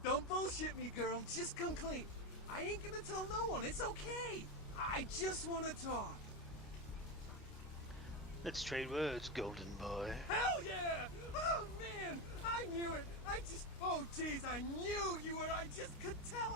don't bullshit me, girl. Just come clean. I ain't gonna tell no one. It's okay. I just want to talk. Let's trade words, golden boy. Hell yeah! Oh man, I knew it. Oh jeez, I knew you were. I just could tell.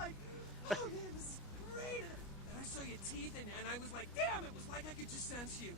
Oh man, this is great. And I saw your teeth, and I was like, damn, it was like I could just sense you.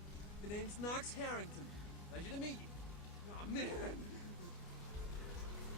The name's Knox Harrington. Pleasure to meet you. Oh man.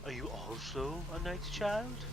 Are you also a knight's child?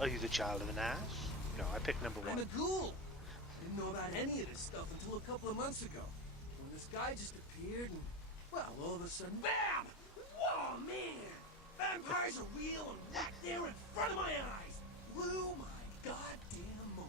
Are you the child of an ass? No, I picked number 1. I'm a ghoul. Didn't know about any of this stuff until a couple of months ago. When this guy just appeared and, well, all of a sudden, BAM! Whoa, man! Vampires are real and front of my eyes. Blew my goddamn mind.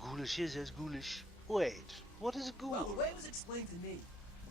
Ghoulish is as ghoulish. Wait, what is a ghoul? Well, the way it was explained to me,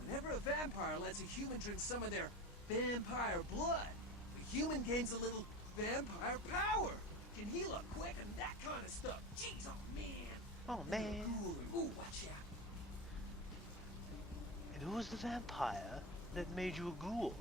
whenever a vampire lets a human drink some of their vampire blood, the human gains a little vampire power. Can heal up quick and that kind of stuff. Jeez, oh man. Oh man. Ooh, watch out. And who was the vampire that made you a ghoul?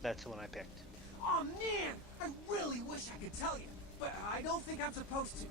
That's the one I picked. Oh man, I really wish I could tell you, but I don't think I'm supposed to.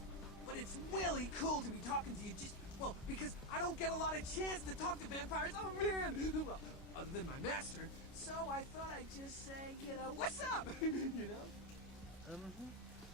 But it's really cool to be talking to you just, well, because I don't get a lot of chance to talk to vampires. Oh man, well, other than my master. So I thought I'd just say, what's up?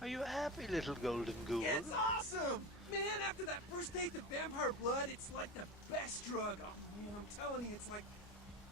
Are you a happy little golden ghoul? It's awesome! Man, after that first date to vampire blood, it's like the best drug. Oh man, I'm telling you, it's like,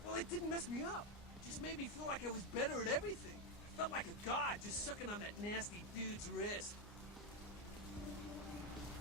well, it didn't mess me up. It just made me feel like I was better at everything. I felt like a god just sucking on that nasty dude's wrist.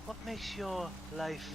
What makes your life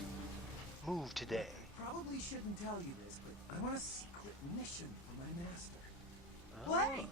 move today? Probably shouldn't tell you this, but I want a secret mission for my master. Oh. Well, hey,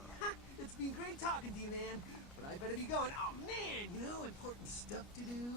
it's been great talking to you, man. But I better be going. Oh, man, important stuff to do.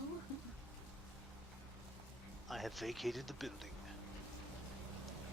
I have vacated the building.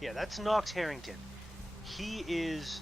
Yeah, that's Knox Harrington. He is...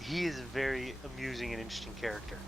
he is a very amusing and interesting character.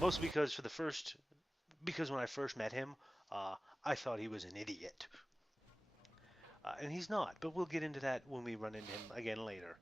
Mostly because when I first met him, I thought he was an idiot. And he's not, but we'll get into that when we run into him again later.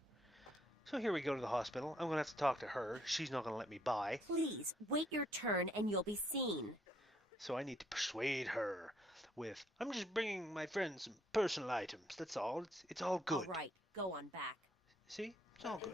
So here we go to the hospital. I'm going to have to talk to her. She's not going to let me by. Please, wait your turn and you'll be seen. So I need to persuade her with, I'm just bringing my friends some personal items. That's all. It's all good. All right, go on back. See? It's all good.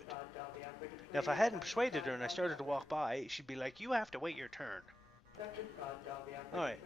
Now, if I hadn't persuaded her and I started to walk by, she'd be like, you have to wait your turn. Alright,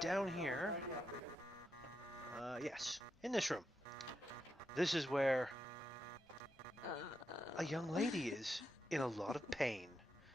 down here. Yes, in this room. This is where a young lady is in a lot of pain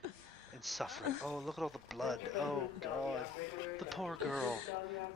and suffering. Oh, look at all the blood. Oh, God. The poor girl.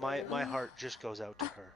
My heart just goes out to her.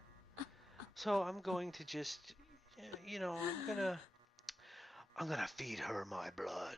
So I'm going to just, I'm gonna feed her my blood.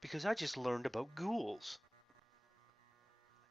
Because I just learned about ghouls.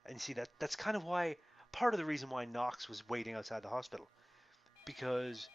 And see, that's kind of why, part of the reason why Knox was waiting outside the hospital. Because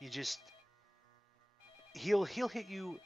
you just, he'll hit you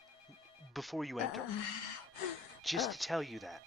before you enter. Just to tell you that.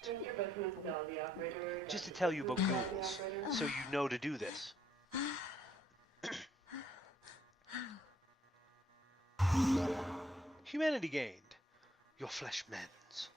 Just to tell you about ghouls. So you know to do this. Humanity gained. Your flesh mends.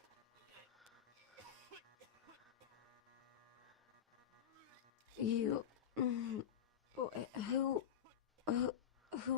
You... Who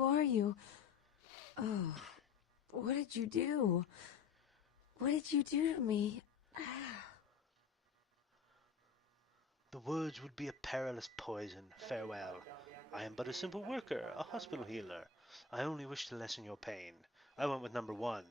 are you? Oh, what did you do? What did you do to me? The words would be a perilous poison. Farewell. I am but a simple worker, a hospital healer. I only wish to lessen your pain. I went with number one,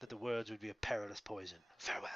that the words would be a perilous poison. Farewell.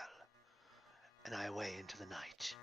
And I away into the night.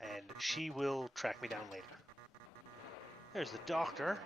And she will track me down later. There's the doctor.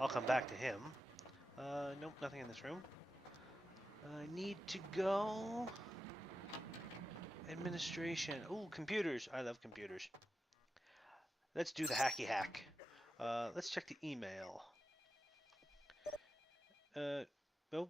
I'll come back to him. Nope, nothing in this room. I need to go... Administration. Oh, computers. I love computers. Let's do the hacky hack. Let's check the email. No,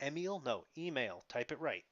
Emil? No, email. Type it right.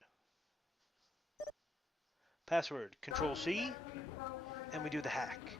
Password. Control C. And we do the hack.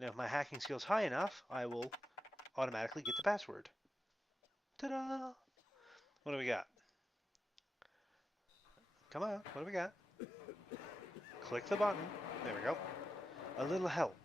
Now, if my hacking skill's high enough, I will automatically get the password. Ta-da! What do we got? Come on, what do we got? Click the button. There we go. A little help.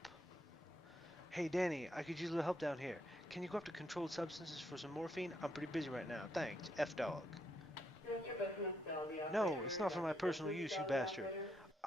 Hey Danny, I could use a little help down here. Can you go up to controlled substances for some morphine? I'm pretty busy right now. Thanks. F-Dog. No, it's not for my personal use, you bastard.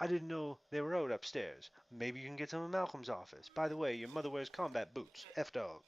I didn't know they were out upstairs. Maybe you can get some in Malcolm's office. By the way, your mother wears combat boots. F-Dog.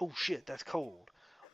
Oh shit, that's cold.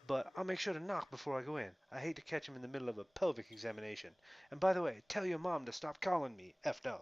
But I'll make sure to knock before I go in. I hate to catch him in the middle of a pelvic examination. And by the way, tell your mom to stop calling me F-Dog.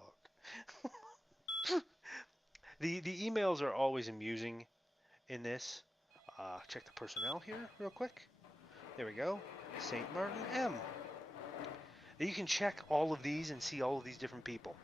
The emails are always amusing in this. Check the personnel here real quick. There we go. St. Martin M. Now you can check all of these and see all of these different people.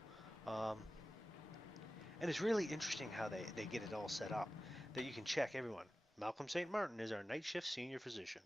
And it's really interesting how they get it all set up, that you can check everyone. Malcolm St. Martin is our night shift senior physician.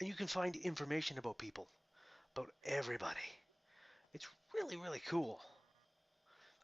And you can find information about people, about everybody. It's really, really cool.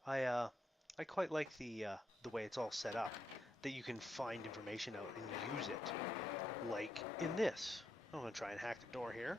I quite like the way it's all set up, that you can find information out and use it. Like in this. I'm going to try and hack the door here.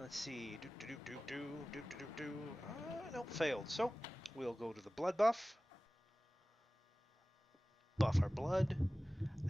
Let's see. Nope, failed. So, we'll go to the blood buff. Buff our blood.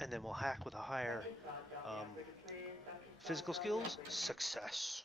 And then we'll hack with a higher physical skills. Success.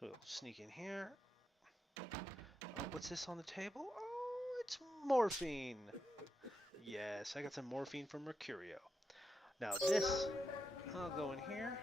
So we'll sneak in here. What's this on the table? Oh, it's morphine. Yes, I got some morphine from Mercurio. Now this, I'll go in here.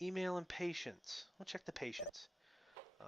Email and patients. We'll check the patients.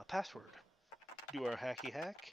Password. Do our hacky hack.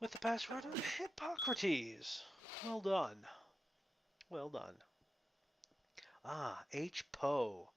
With the password of Hippocrates. Well done. Well done. H. Poe.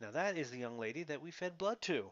Now that is the young lady that we fed blood to.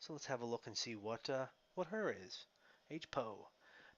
So let's have a look and see what her is. H. Poe.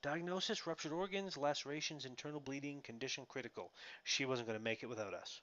Diagnosis, ruptured organs, lacerations, internal bleeding, condition critical. She wasn't going to make it without us.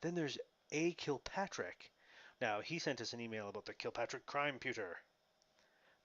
Then there's A. Kilpatrick. Now, he sent us an email about the Kilpatrick crime pewter.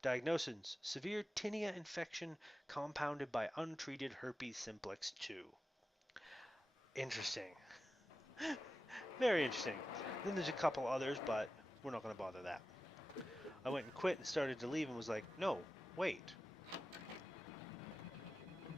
Diagnosis, severe tinea infection compounded by untreated herpes simplex 2. Interesting. Very interesting. Then there's a couple others, but we're not going to bother that. I went and quit and started to leave and was like, no, wait.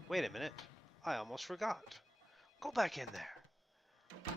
Wait a minute. I almost forgot. Go back in there.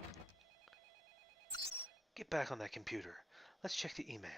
Get back on that computer. Let's check the email.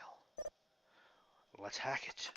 Let's hack it.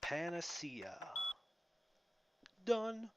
Panacea. Done.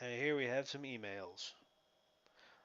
And here we have some emails.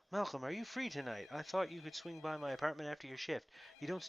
Malcolm, are you free tonight? I thought you could swing by my apartment after your shift. You do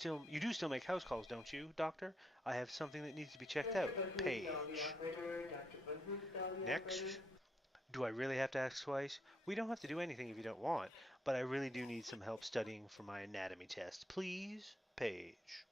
still make house calls, don't you, Doctor? I have something that needs to be checked out. Page. Next. Do I really have to ask twice? We don't have to do anything if you don't want, but I really do need some help studying for my anatomy test. Please, Paige.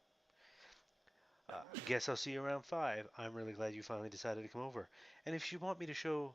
Guess I'll see you around 5. I'm really glad you finally decided to come over. And if you want me to show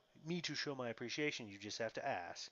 my appreciation, you just have to ask.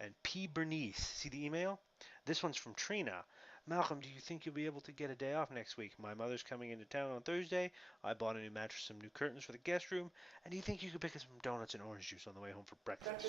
And P. Bernice. See the email? This one's from Trina. Malcolm, do you think you'll be able to get a day off next week? My mother's coming into town on Thursday. I bought a new mattress, some new curtains for the guest room. And do you think you could pick us some donuts and orange juice on the way home for breakfast?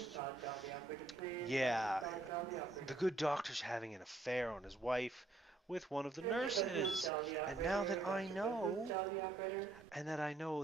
Yeah, the good doctor's having an affair on his wife with one of the nurses. And now that I know,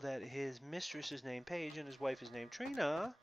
that his mistress is named Paige and his wife is named Trina,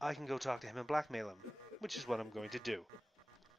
I can go talk to him and blackmail him, which is what I'm going to do.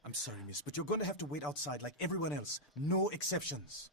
I'm sorry, miss, but you're going to have to wait outside like everyone else. No exceptions.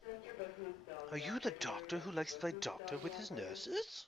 Are you the doctor who likes to play doctor with his nurses?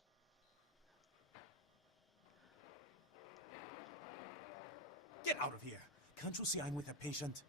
Get out of here. Can't you see I'm with a patient?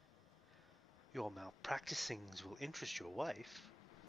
Your malpracticings will interest your wife.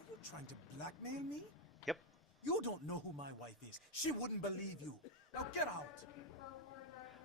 Are you trying to blackmail me? Yep. You don't know who my wife is. She wouldn't believe you. Now get out.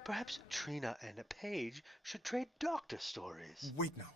Perhaps Trina and Paige should trade doctor stories. Wait now.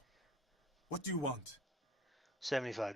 What do you want? $75.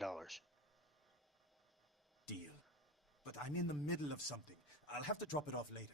Deal. But I'm in the middle of something. I'll have to drop it off later.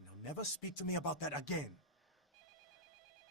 Now never speak to me about that again.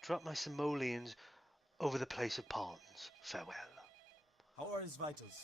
Drop my simoleons over the place of pawns. Farewell. How are his vitals?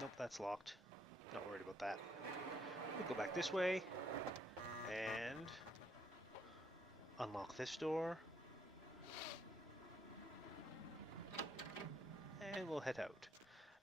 Nope, that's locked. Not worried about that. We'll go back this way and unlock this door. And we'll head out.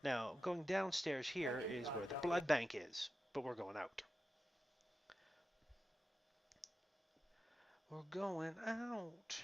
Now, going downstairs here is where the blood bank is, but we're going out. We're going out.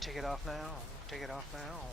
Take it off now. Take it off now.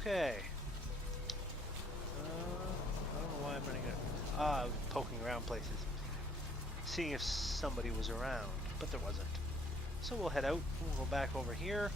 Okay. I don't know why I'm running out. Poking around places. seeing if somebody was around, but there wasn't. So we'll head out, and we'll go back over here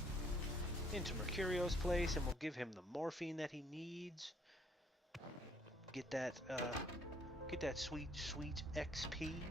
into Mercurio's place, and we'll give him the morphine that he needs. Get that sweet, sweet XP.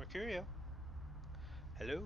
Mercurio. Hello?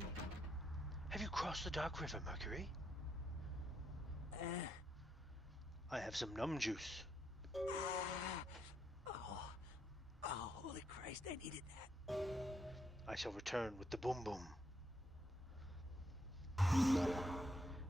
Have you crossed the Dark River, Mercury? I have some numb juice. Oh, holy Christ, I needed that. I shall return with the boom boom.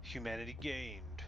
Humanity gained.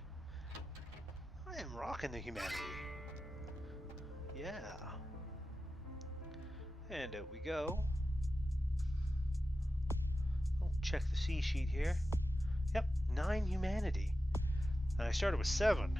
I am rocking the humanity. Yeah. And out we go. Oh, check the C sheet here. Yep, 9 humanity. And I started with 7.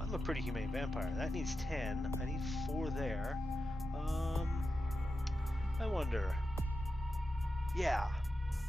I'm a pretty humane vampire. That needs 10. I need 4 there. I wonder. Yeah.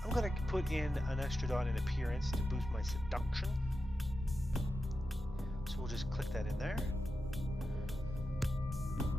I'm gonna put in an extra dot in appearance to boost my seduction. So we'll just click that in there.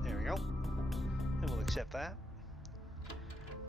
There we go. And we'll accept that.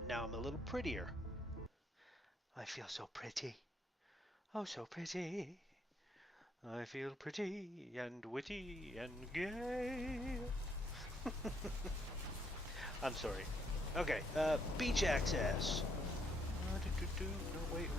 Now I'm a little prettier. I feel so pretty. Oh, so pretty. I feel pretty and witty and gay. I'm sorry. Okay, beach access. No, wait,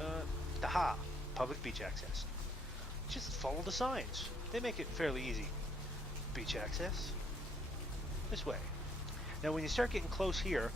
aha, public beach access. Just follow the signs. They make it fairly easy. Beach access. This way. Now when you start getting close here,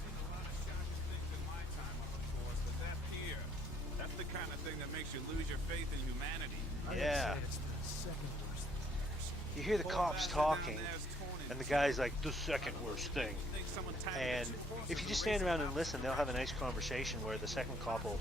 that's the kind of thing that makes you lose your faith in humanity. yeah. You hear the cops talking, and the guy's like, the second worst thing. And if you just stand around and listen, they'll have a nice conversation where the second cop will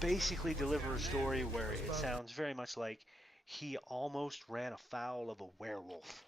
basically deliver a story where it sounds very much like he almost ran afoul of a werewolf,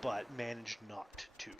but managed not to.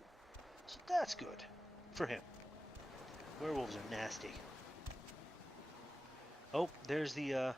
So that's good for him. Werewolves are nasty. Oh, there's the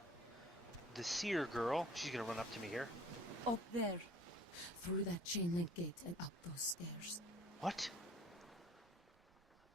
seer girl. She's gonna run up to me here. Up there. Through that chain link gate and up those stairs. What?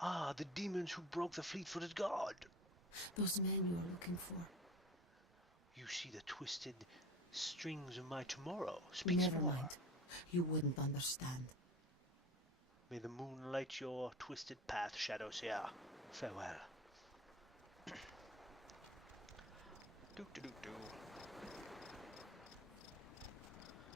Ah, the demons who broke the fleet-footed god. Those men you are looking for. You see the twisted strings of my tomorrow. Speaks Never more. mind. You wouldn't understand. May the moon light your twisted path, Shadow Seer. Farewell. Do.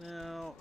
Now,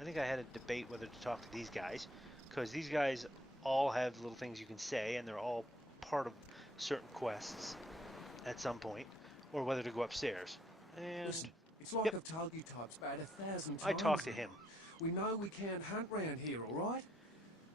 I think I had a debate whether to talk to these guys, because these guys all have little things you can say, and they're all part of certain quests at some point, or whether to go upstairs. And listen, it's like I've told you types about 1,000 times. I talked to him. We know we can't hunt round here, all right?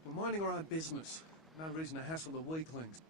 We're minding our own business. No reason to hassle the weaklings.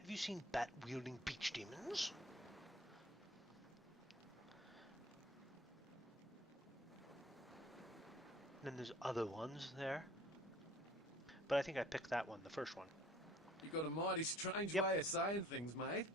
Have you seen bat-wielding beach demons? And then there's other ones there. But I think I picked that one, the first one. You got a mighty strange way of saying things, mate.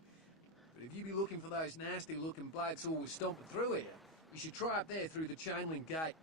But if you be looking for those nasty-looking blokes always stomping through here, you should try up there through the chain link gate.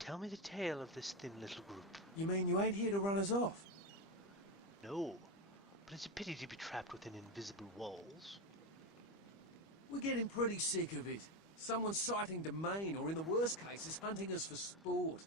Tell me the tale of this thin little group. You mean you ain't here to run us off? No, but it's a pity to be trapped within invisible walls. We're getting pretty sick of it. Someone's sighting domain, or in the worst cases, hunting us for sport.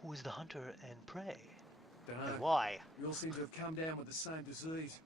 Who is the hunter and prey? Dunno. And why? We all seem to have come down with the same disease.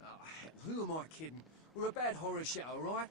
Oh, hell, who am I kidding? We're a bad horror show, alright?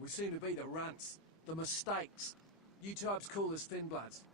We seem to be the runts, the mistakes. You types call us thin bloods.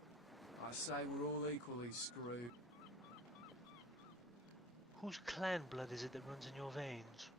I say we're all equally screwed. Whose clan blood is it that runs in your veins?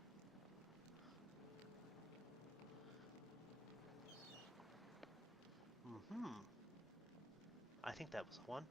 I think that was the one.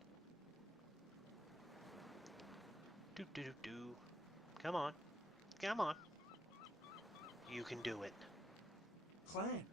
Do. Come on. Come on. You can do it. Clan?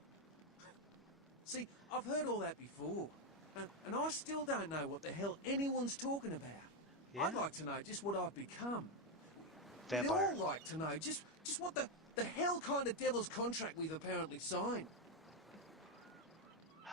See, I've heard all that before. And I still don't know what the hell anyone's talking about. Yeah? I'd like to know just what I've become. Vampire. We'd all like to know just what the hell kind of devil's contract we've apparently signed.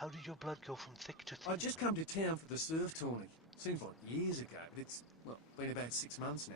How did your blood go from thick to thin? I just come to town for the surf tourney. Seems like years ago, but it's, well, been about 6 months now.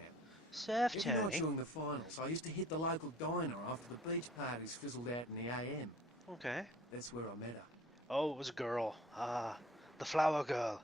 Surf Every night tourney? during the finals, I used to hit the local diner after the beach parties fizzled out in the AM. Okay. That's where I met her. Oh, it was a girl. Ah, the flower girl.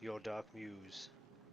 Your dark muse.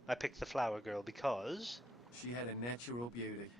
I picked the flower girl because... She had a natural beauty.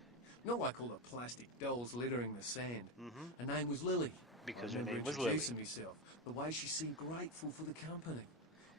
Not like all the plastic dolls littering the sand. Mm-hmm. Her name was Lily. Because I her remember name was Lily. introducing myself, the way she seemed grateful for the company.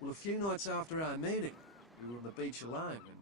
Well, a few nights after our meeting, we were on the beach alone and...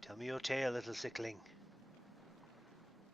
Tell me your tale, little sickling.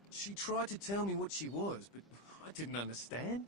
She tried to tell me what she was, but I didn't understand.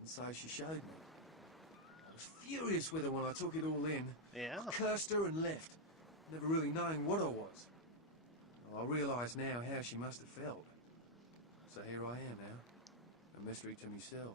And so she showed me. I was furious with her when I took it all in. Yeah? I cursed her and left, never really knowing what I was. Well, I realise now how she must have felt. So here I am now, a mystery to myself.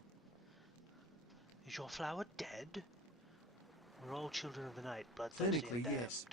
Is your flower dead? We're all children of the night, bloodthirsty and Technically, damned. yes.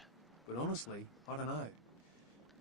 But honestly, I don't know.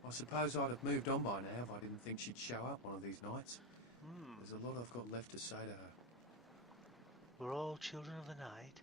I suppose I'd have moved on by now if I didn't think she'd show up one of these nights. There's a lot I've got left to say to her. We're all children of the night.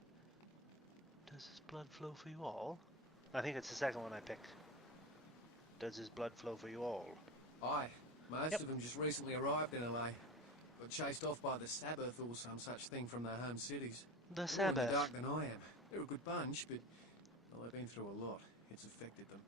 Does his blood flow for you all? I think it's the second one I picked. Does his blood flow for you all? Aye. Most of them just recently arrived in LA. Got chased off by the Sabbath or some such thing from their home cities. The More in Sabbath. the dark than I am. They're a good bunch, but well, they've been through a lot. It's affected them.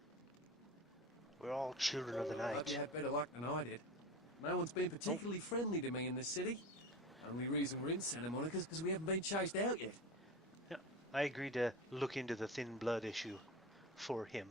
We're all children of the I hope night. you had better luck than I did. No one's been particularly friendly to me in this city. Only reason we're in Santa Monica is because we haven't been chased out yet. Yeah, I agreed to look into the thin blood issue for him.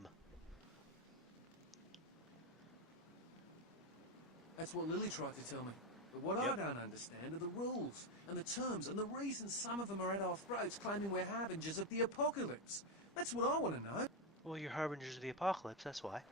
That's what Lily tried to tell me. But what I don't understand are the rules and the terms and the reasons some of them are at our throats claiming we're harbingers of the apocalypse. That's what I want to know. Well, you're harbingers of the apocalypse, that's why.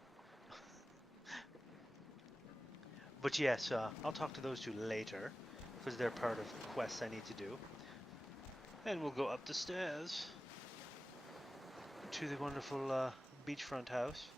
But yes, I'll talk to those two later, because they're part of quests I need to do. And we'll go up the stairs to the wonderful beachfront house.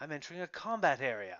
I'm entering a combat area.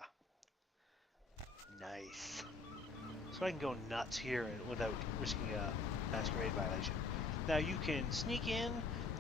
Nice. So I can go nuts here without risking a Masquerade violation. Now you can sneak in,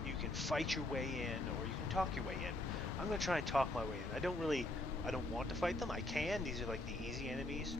you can fight your way in, or you can talk your way in. I'm going to try and talk my way in. I don't want to fight them. I can. These are like the easy enemies.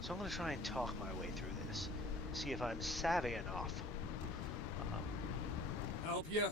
So I'm going to try and talk my way through this. See if I'm savvy enough. Help you?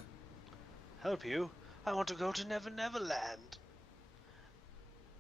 Help you? I want to go to Never Never Land.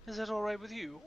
Is that alright with you?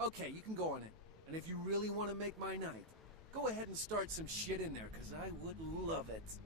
Okay, you can go on it. And if you really want to make my night, go ahead and start some shit in there, because I would love it.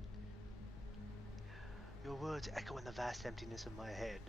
Your words echo in the vast emptiness of my head.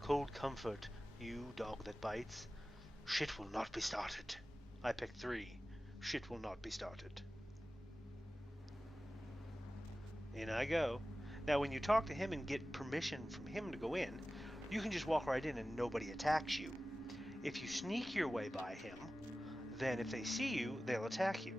Cold comfort, you dog that bites. Shit will not be started. I picked 3. Shit will not be started. In I go. Now when you talk to him and get permission from him to go in, you can just walk right in and nobody attacks you. If you sneak your way by him, then if they see you, they'll attack you.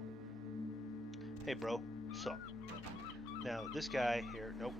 Hey bro, so. Now this guy here, nope,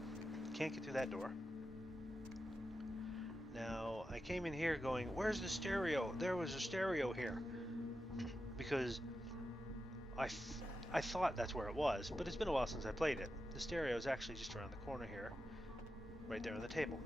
can't get through that door. Now I came in here going, where's the stereo? There was a stereo here. Because I thought that's where it was, but it's been a while since I played it. The stereo is actually just around the corner here, right there on the table.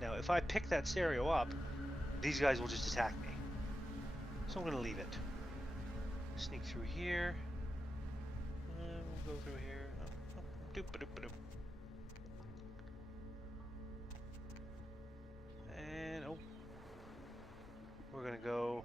Now if I pick that stereo up, these guys will just attack me. So I'm going to leave it. Sneak through here. We'll go through here. Doop-a-doop-a-doop. And, oh. We're going to go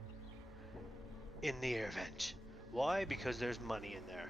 in the air vent. Why? Because there's money in there.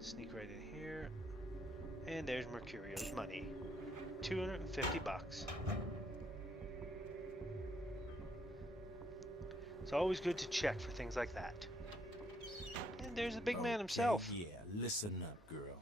Sneak right in here. And there's Mercurio's money. 250 bucks. It's always good to check for things like that. And there's the big man himself. Yeah, listen up, girl.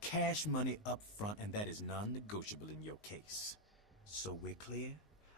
Cash money up front, and that is non-negotiable in your case. So we're clear?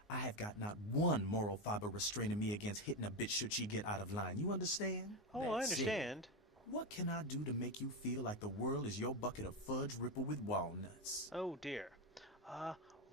I have got not one moral fiber restraining me against hitting a bitch should she get out of line. You understand? Oh, I That's it. understand. What can I do to make you feel like the world is your bucket of fudge rippled with walnuts? Oh dear.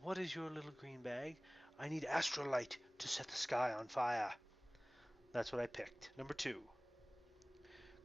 What is your little green bag? I need astrolight to set the sky on fire. That's what I picked. Number 2.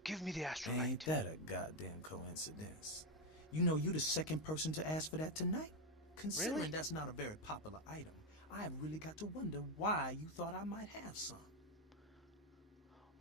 Give me the astrolight. Ain't that a goddamn coincidence? You know you're the second person to ask for that tonight? Considering Really? that's not a very popular item, I have really got to wonder why you thought I might have some.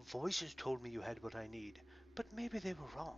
Voices told me you had what I need, but maybe they were wrong.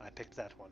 I picked that one.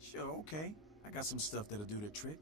Sure, okay. I got some stuff that'll do the trick.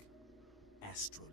Astrolight.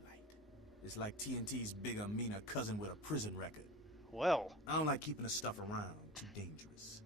It's like TNT's bigger, meaner cousin with a prison record. Well, I don't like keeping the stuff around. Too dangerous.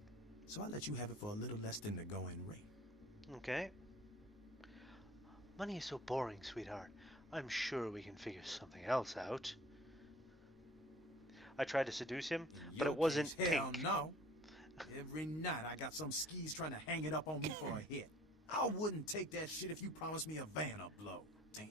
So I'll let you have it for a little less than the going rate. okay. Money is so boring, sweetheart. I'm sure we can figure something else out. I tried to seduce him, but it wasn't Hell pink. no. Every night I got some skis trying to hang it up on me for a hit. I wouldn't take that shit if you promised me a van up blow. Damn.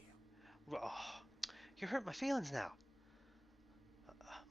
Oh, you hurt my feelings now.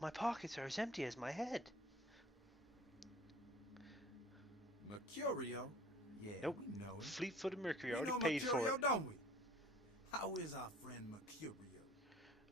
My pockets are as empty as my head. Mercurio? Yeah, Nope. we know it. Fleet-footed Mercury We already know paid for Mercurio, it. don't we? How is our friend Mercurio?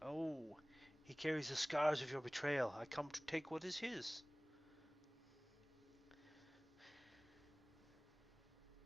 Oh, he carries the scars of your betrayal. I come to take what is his.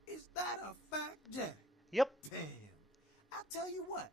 Is that a fact, Jack? Yep. Damn. I'll tell you what.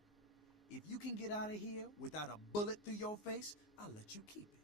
If you can get out of here without a bullet through your face, I'll let you keep it.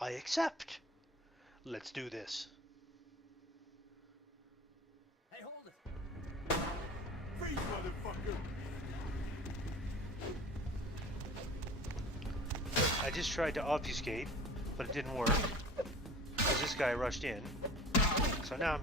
I accept. Let's do this. Hey, hold it. Freeze, motherfucker! I just tried to obfuscate, but it didn't work. Because this guy rushed in. So now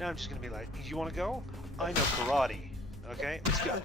I'm just gonna be like, you wanna go? I know karate. Okay, let's go.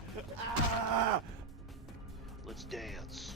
Let's dance.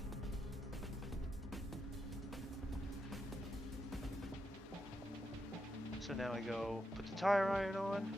So now I go put the tire iron on.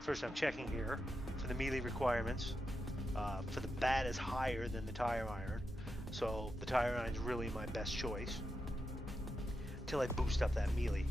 First I'm checking here for the melee requirements. For the bat is higher than the tire iron. So the tire iron is really my best choice. Till I boost up that melee.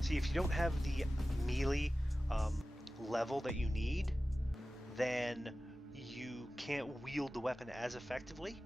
See, if you don't have the melee level that you need, then you can't wield the weapon as effectively.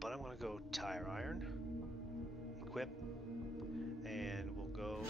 But I'm gonna go tire iron, equip, and we'll go.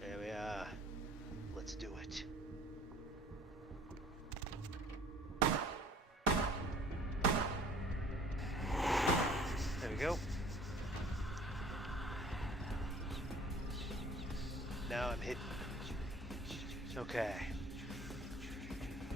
There we are. Let's do it. There we go. Now I'm hitting. Okay.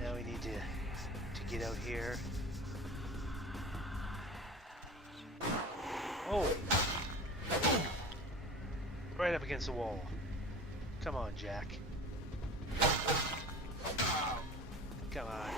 Now we need to get out here. Oh! Right up against the wall. Come on, Jack. Come on.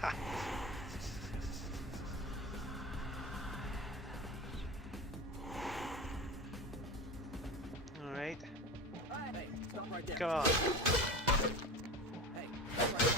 Ha. All right. Hey, stop right there. Come on. Hey, stop right there.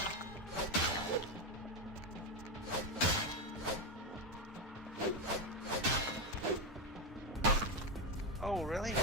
Oh, really?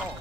Oh.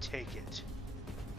Take it.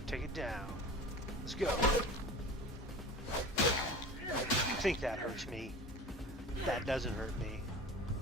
Take it down. Let's go. You think that hurts me? That doesn't hurt me.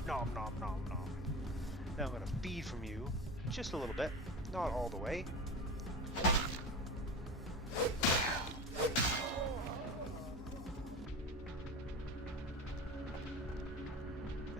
Nom nom nom nom. Now I'm gonna feed from you. Just a little bit. Not all the way.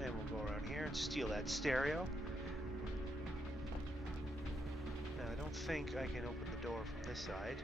And we'll go around here and steal that stereo. Now I don't think I can open the door from this side.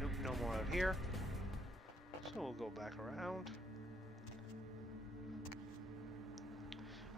Nope, no more out here. So we'll go back around.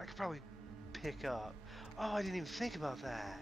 I could probably pick up. Oh, I didn't even think about that.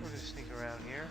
We're gonna sneak around here.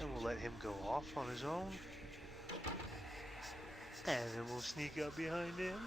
And we'll let him go off on his own. And then we'll sneak up behind him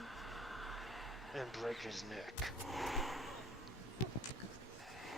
and break his neck.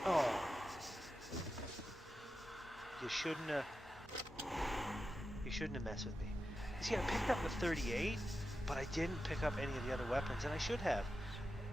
Oh. You shouldn't have messed with me. You see, I picked up the 38, but I didn't pick up any of the other weapons, and I should have.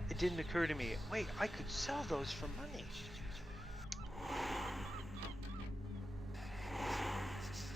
It didn't occur to me, wait, I could sell those for money.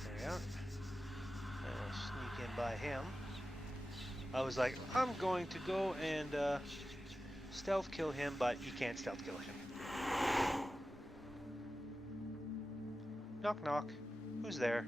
There we are. And we'll sneak in by him. I was like, I'm going to go and stealth kill him, but you can't stealth kill him. Knock knock. Who's there?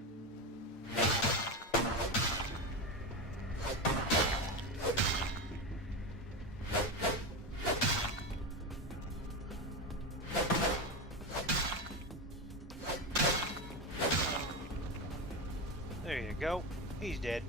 There you go. He's dead.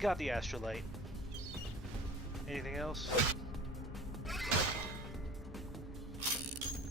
Got the astrolite. Anything else?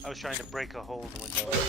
I was trying to break a hole in the window.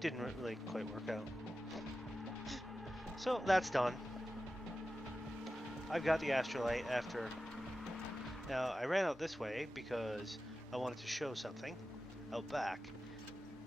Didn't really quite work out. So that's done. I've got the astrolite after. Now I ran out this way because I wanted to show something out back.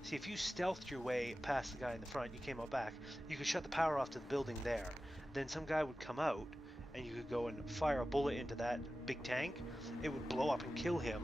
See, if you stealthed your way past the guy in the front, you came out back, you could shut the power off to the building there. Then some guy would come out, and you could go and fire a bullet into that big tank. It would blow up and kill him.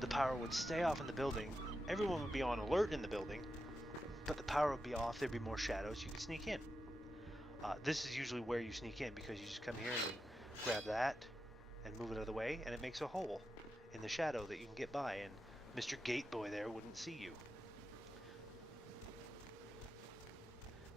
The power would stay off in the building. Everyone would be on alert in the building, but the power would be off. There'd be more shadows. You could sneak in. This is usually where you sneak in, because you just come here and you grab that and move it out of the way, and it makes a hole in the shadow that you can get by, and Mr. Gateboy there wouldn't see you.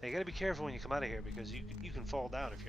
Now you gotta be careful when you come out of here, because you can fall down if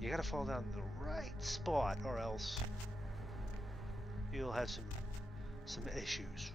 you gotta fall down in the right spot, or else you'll have some issues.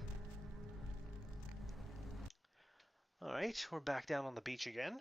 Alright, we're back down on the beach again.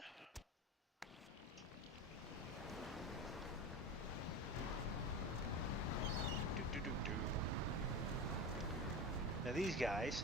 Now these guys,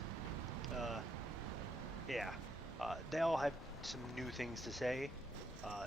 they all have some new things to say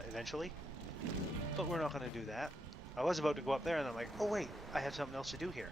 eventually, but we're not going to do that. I was about to go up there and I'm like, oh wait, I have something else to do here.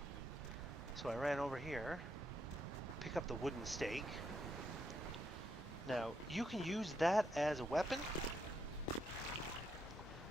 So I ran over here, pick up the wooden stake. Now you can use that as a weapon,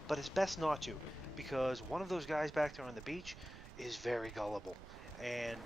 but it's best not to, because one of those guys back there on the beach is very gullible, and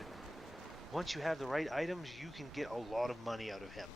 once you have the right items, you can get a lot of money out of him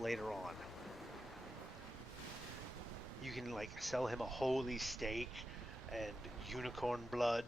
later on. You can like sell him a holy steak and unicorn blood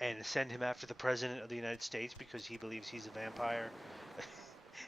and send him after the President of the United States because he believes he's a vampire.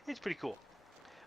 It's pretty cool.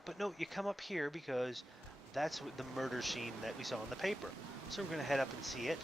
But no, you come up here because that's the murder scene that we saw in the paper. So we're going to head up and see it.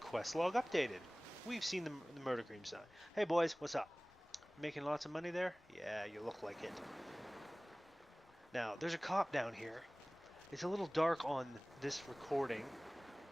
Quest log updated. We've seen the murder cream sign. Hey boys, what's up? Making lots of money there? Yeah, you look like it. Now, there's a cop down here. It's a little dark on this recording,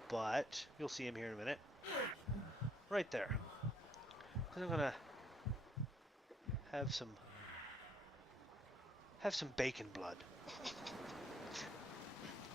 but you'll see him here in a minute. Right there. I'm gonna have some bacon blood.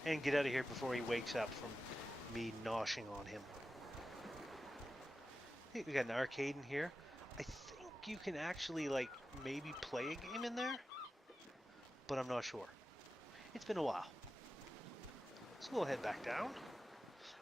And get out of here before he wakes up from me noshing on him. I think we got an arcade in here. I think you can actually like maybe play a game in there, but I'm not sure. It's been a while. So we'll head back down,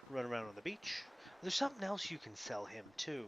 run around on the beach. There's something else you can sell him too.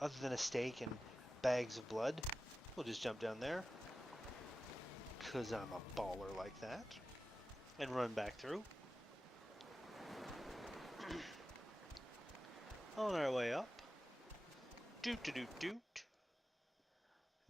Other than a steak and bags of blood. We'll just jump down there, because I'm a baller like that, and run back through. On our way up. Doot doot doot doot.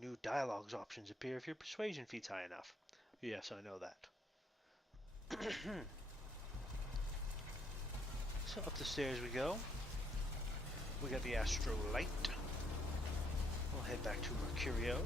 New dialogues options appear if your persuasion feat's high enough. Yes, I know that. So up the stairs we go. We got the astrolite. We'll head back to Mercurio.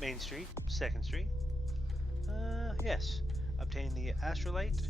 Main Street, 2nd Street. Yes. Obtain the astrolite,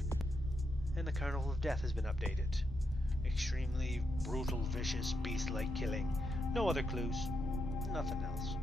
and the Carnival of Death has been updated. Extremely brutal, vicious, beast-like killing. No other clues. Nothing else.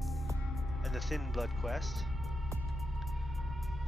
And the Thin Blood quest.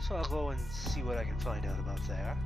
So I'll go and see what I can find out about there.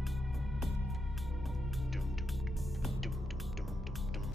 Dum, dum, dum, dum, dum, dum, dum, dum, dum.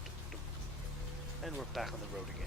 And we're back on the road again.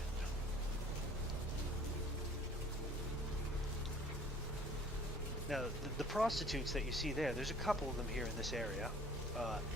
Now, the prostitutes that you see there's a couple of them here in this area.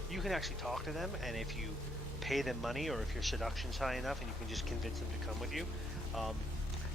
You can actually talk to them, and if you pay them money, or if your seduction's high enough and you can just convince them to come with you,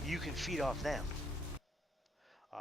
you can feed off them.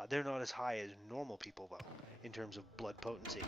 They're not as high as normal people, though, in terms of blood potency.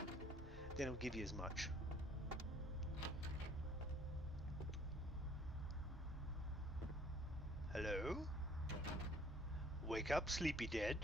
They don't give you as much. Hello? Wake up, sleepy-dead.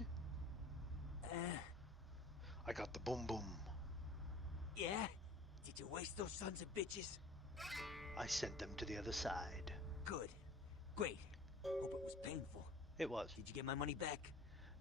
I got the boom boom. Yeah? Did you waste those sons of bitches? I sent them to the other side. Good. Great. Hope it was painful. It was. Did you get my money back?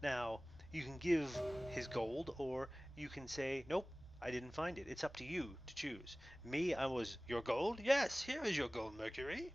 Now, you can give his gold, or you can say, nope, I didn't find it. It's up to you to choose. Me, I was, your gold? Yes, here is your gold, Mercury.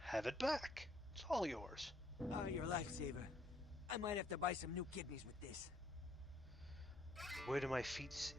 Have it back. It's all yours. Oh, you're a lifesaver. I might have to buy some new kidneys with this. Where do my feet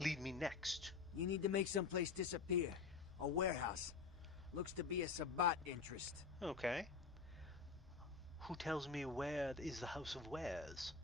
lead me next? You need to make someplace disappear. A warehouse. Looks to be a Sabbat interest. Okay. Who tells me where is the House of Wares?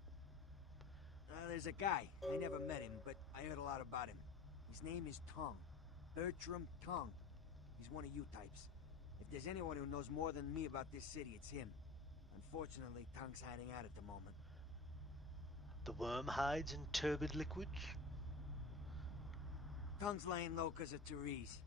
There's a guy. I never met him, but I heard a lot about him. His name is Tongue. Bertram Tongue. He's one of you types. If there's anyone who knows more than me about this city, it's him. Unfortunately, Tongue's hiding out at the moment. The worm hides in turbid liquids? Tongue's laying low because of Therese.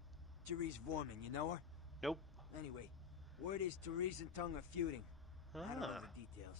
Therese Vorman, you know her? Nope. Anyway, word is Therese and Tongue are feuding. I don't know Ah. the details.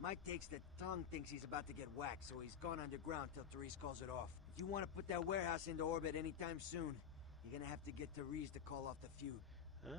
Mike takes that Tongue thinks he's about to get whacked, so he's gone underground till Therese calls it off. If you want to put that warehouse into orbit anytime soon, you're gonna have to get Therese to call off the feud.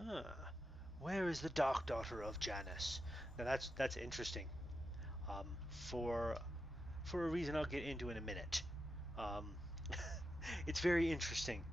Ah. Where is the Dark Daughter of Janus? Now that's interesting. For a reason I'll get into in a minute. It's very interesting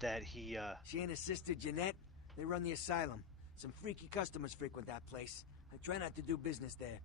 that he She and his sister Jeanette, they run the asylum. Some freaky customers frequent that place. I try not to do business there.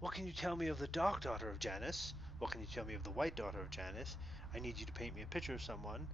What can you tell me of the Dark Daughter of Janus? What can you tell me of the White Daughter of Janus? I need you to paint me a picture of someone.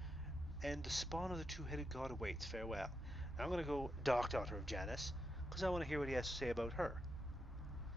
And the spawn of the two-headed god awaits. Farewell. Now I'm going to go Dark Daughter of Janus, because I want to hear what he has to say about her.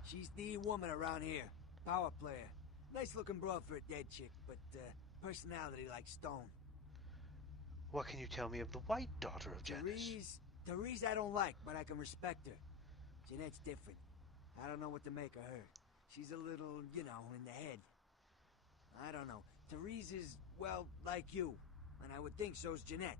She's the woman around here. Power player. Nice looking broad for a dead chick, but personality like stone. What can you tell me of the White Daughter of Janus? Therese I don't like, but I can respect her. Jeanette's different. I don't know what to make of her. She's a little, you know, in the head. I don't know. Therese is, well, like you. And I would think so's Jeanette.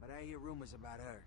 But I hear rumors about her.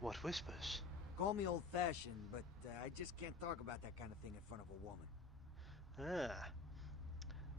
What whispers? Call me old-fashioned, but I just can't talk about that kind of thing in front of a woman. Ah.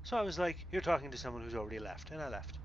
So I was like, you're talking to someone who's already left, and I left.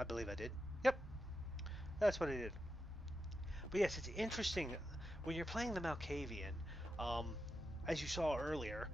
I believe I did. Yep. That's what I did. But yes, it's interesting when you're playing the Malkavian, as you saw earlier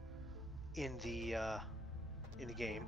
in the game,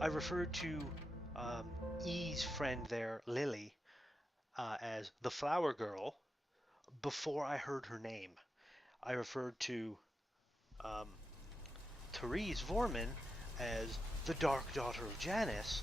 I referred to E's friend there, Lily, as the Flower Girl before I heard her name. I referred to Therese Vorman as the Dark Daughter of Janus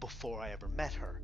before I ever met her.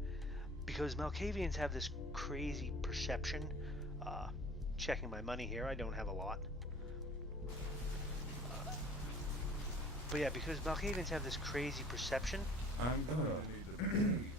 Because Malkavians have this crazy perception. Checking my money here, I don't have a lot. But yeah, because Malkavians have this crazy perception. I'm gonna need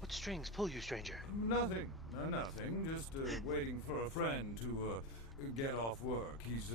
What strings pull you, stranger? Nothing. Nothing. Just waiting for a friend to get off work. He's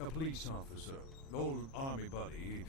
a police officer. Old army buddy.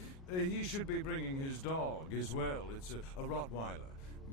He should be bringing his dog as well. It's a Rottweiler.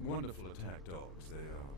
Wonderful attack dogs, they are.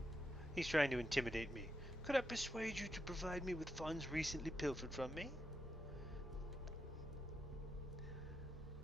He's trying to intimidate me. Could I persuade you to provide me with funds recently pilfered from me?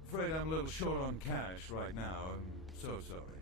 Afraid I'm a little short on cash right now. I'm so sorry.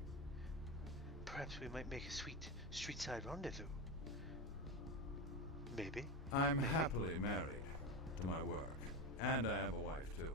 Perhaps we might make a sweet street-side rendezvous. Maybe. I'm Maybe. happily married to my work. And I have a wife, too.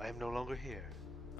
I am no longer here.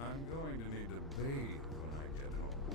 I'm going to need a bathe when I get home.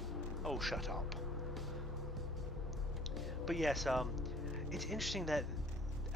Oh, shut up. But yes, it's interesting that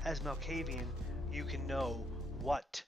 as Malkavian, you can know what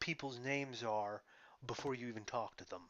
people's names are before you even talk to them.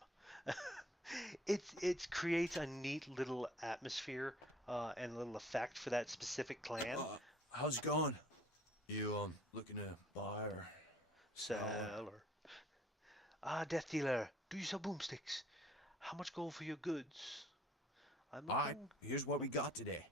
It creates a neat little atmosphere and a little effect for that specific clan. How's it going? You, looking to buy or sell? Seller. Ah, Death Dealer, do you sell boomsticks? How much gold for your goods? I'm Alright, looking. here's what we got today.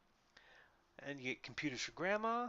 And you get computers for grandma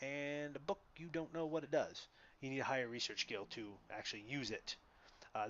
and a book you don't know what it does. You need a higher research skill to actually use it.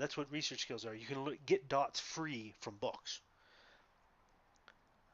That's what research skills are. You can get dots free from books.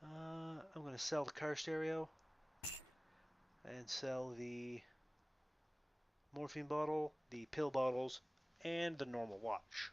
I'm going to sell the car stereo and sell the morphine bottle, the pill bottles, and the normal watch.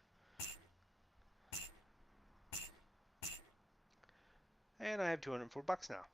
And I have 204 bucks now,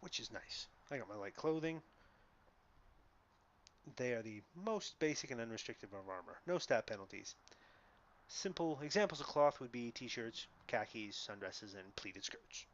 which is nice. I got my light clothing. They are the most basic and unrestricted of armor. No stat penalties. Simple examples of cloth would be t-shirts, khakis, sundresses, and pleated skirts.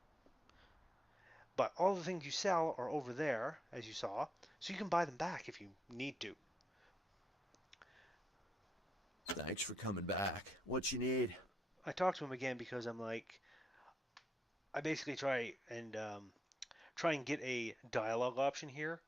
But all the things you sell are over there, as you saw, so you can buy them back if you need to. Thanks for coming back. What you need? I talked to him again because I'm like, I basically try and get a dialogue option here,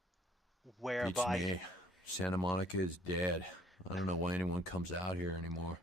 Beats whereby me. Santa Monica is dead. I don't know why anyone comes out here anymore.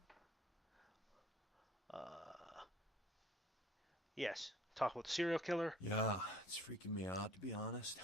Yes, talk about the serial killer. Yeah, it's freaking me out, to be honest.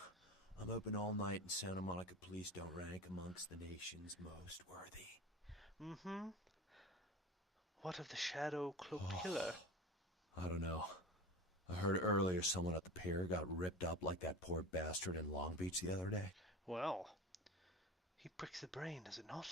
I'm open all night and Santa Monica police don't rank amongst the nation's most worthy. Mm-hmm. What of the shadow cloaked killer? I don't know. I heard earlier someone at the pier got ripped up like that poor bastard in Long Beach the other day. Well, he pricks the brain, does it not?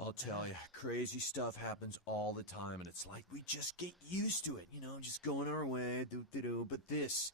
I'll tell you, crazy stuff happens all the time, and it's like we just get used to it, you know, just going our way, do-do-do. But this,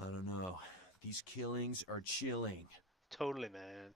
I don't know. These killings are chilling. Totally, man.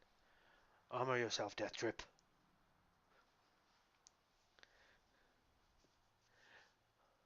Armor yourself, Death Drip.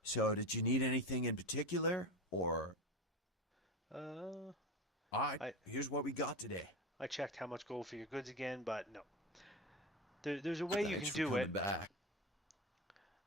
So, did you need anything in particular, or? Alright, here's what we got today. I checked how much gold for your goods again, but no. There's a way you can do it. Back.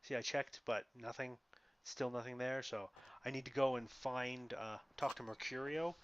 See, I checked, but nothing. Still nothing there, so I need to go and find, talk to Mercurio.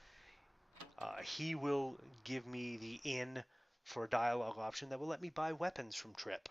He will give me the in for a dialogue option that will let me buy weapons from Trip.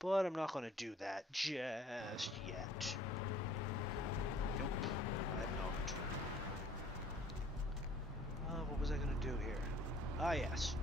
But I'm not going to do that just yet. Nope, I'm not. What was I going to do here? Ah, yes.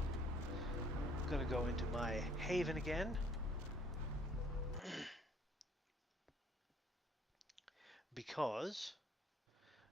I'm going to go into my haven again. Because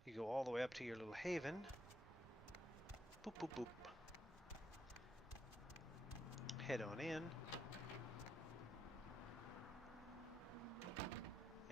you go all the way up to your little haven. Boop, boop, boop. Head on in.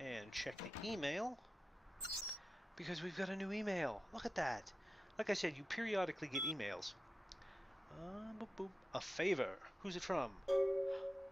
And check the email. Because we've got a new email. Look at that. Like I said, you periodically get emails. Boop, boop. A favor. Who's it from?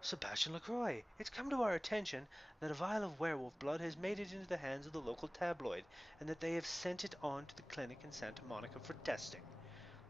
Sebastian LaCroix. It's come to our attention that a vial of werewolf blood has made it into the hands of the local tabloid, and that they have sent it on to the clinic in Santa Monica for testing.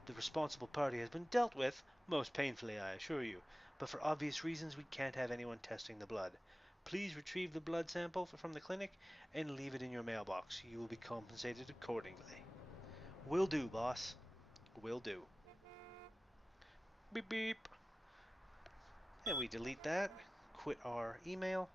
The responsible party has been dealt with, most painfully I assure you, but for obvious reasons we can't have anyone testing the blood. Please retrieve the blood sample from the clinic and leave it in your mailbox. You will be compensated accordingly. Will do, boss. Will do. Beep beep. And we delete that, quit our email,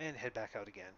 and head back out again.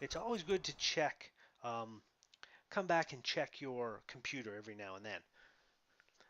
It's always good to check, come back and check your computer every now and then,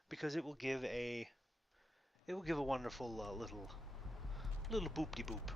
because it will give a wonderful little boop-de-boop,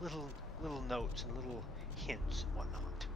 little notes and little hints and whatnot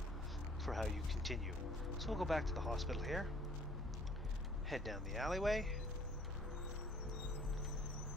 for how you continue. So we'll go back to the hospital here, head down the alleyway,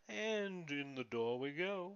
and in the door we go.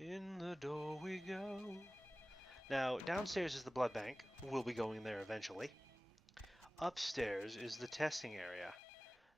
In the door we go. Now, downstairs is the blood bank. We'll be going there eventually. Upstairs is the testing area.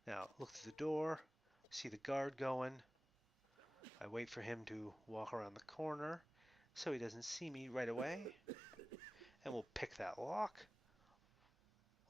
Now, look through the door. See the guard going. I wait for him to walk around the corner so he doesn't see me right away. And we'll pick that lock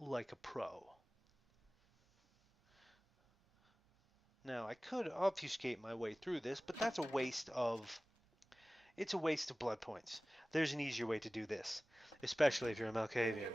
like a pro. Now, I could obfuscate my way through this, but that's a waste of... It's a waste of blood points. There's an easier way to do this, especially if you're a Malkavian.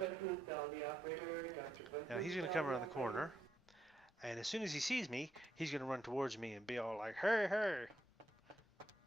Now, he's going to come around the corner, and as soon as he sees me, he's going to run towards me and be all like, hey, hey!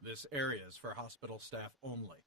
This area is for hospital staff only.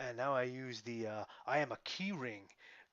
And now I use the, I am a key ring.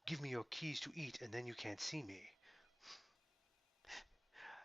Give me your keys to eat, and then you can't see me.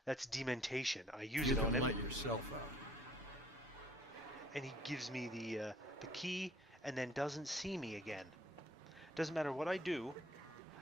That's dementation. I use it on him. Let yourself out. And he gives me the key, and then doesn't see me again. Doesn't matter what I do.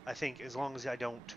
I think as long as I don't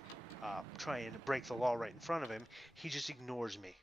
try and break the law right in front of him, he just ignores me.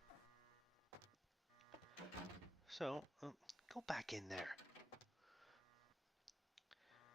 So, go back in there.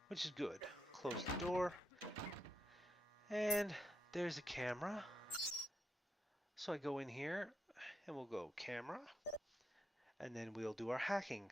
Which is good. Close the door. And there's a camera. So I go in here, and we'll go camera. And then we'll do our hacking.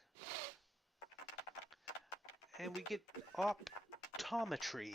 And we get optometry.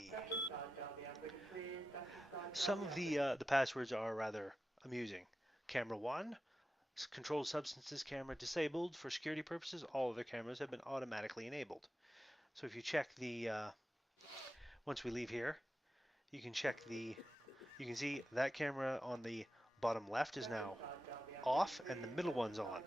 Some of the passwords are rather amusing. Camera 1, controlled substances camera disabled. For security purposes, all other cameras have been automatically enabled. So if you check the, once we leave here, you can check the, you can see that camera on the bottom left is now off and the middle one's on.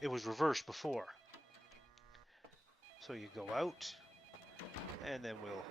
It was reversed before. So you go out, and then we'll,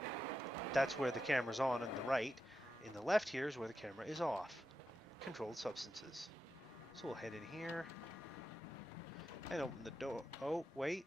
that's where the camera's on the right. In the left here is where the camera is off. Controlled substances. So we'll head in here, and open the door. Oh, wait.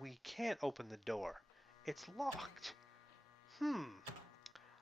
We can't open the door. It's locked.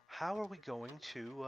How are we going to,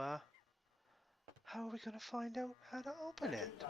find out how to open it?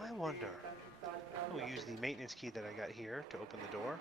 I wonder. We'll use the maintenance key that I got here to open the door.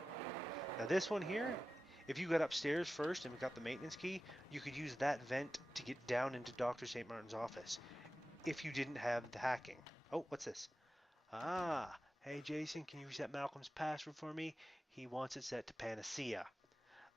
Now this one here, if you got upstairs first and got the maintenance key, you could use that vent to get down into Dr. St. Martin's office. If you didn't have the hacking. Oh, what's this? Ah, hey Jason, can you reset Malcolm's password for me? He wants it set to Panacea.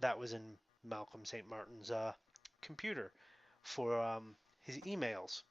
That was in Malcolm St. Martin's computer for his emails,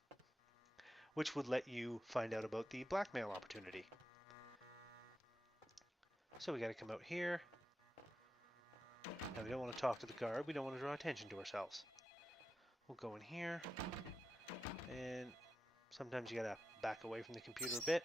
which would let you find out about the blackmail opportunity. So we got to come out here. Now we don't want to talk to the guard. We don't want to draw attention to ourselves. We'll go in here, and sometimes you got to back away from the computer a bit.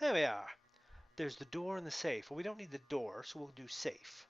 There we are. There's the door and the safe. Well, we don't need the door, so we'll do safe.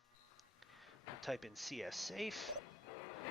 We'll type in CS safe.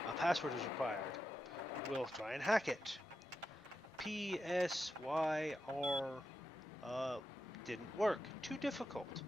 A password is required. We'll try and hack it. PSYR didn't work. Too difficult.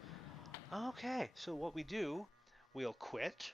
Okay, so what we do, we'll quit.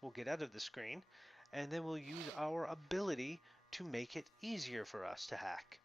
We'll get out of the screen, and then we'll use our ability to make it easier for us to hack.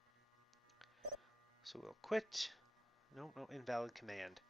So we'll quit. No, invalid command.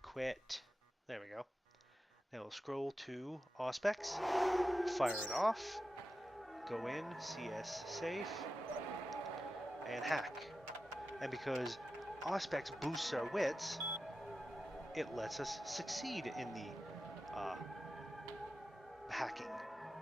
Quit. There we go. Now we'll scroll to Auspex, fire it off, go in, CS safe, and hack. And because Auspex boosts our wits, it lets us succeed in the hacking.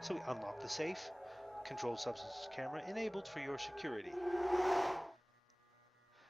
So we unlock the safe, controlled substances camera enabled for your security.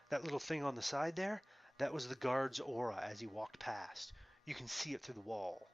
That little thing on the side there, that was the guard's aura as he walked past. You can see it through the wall.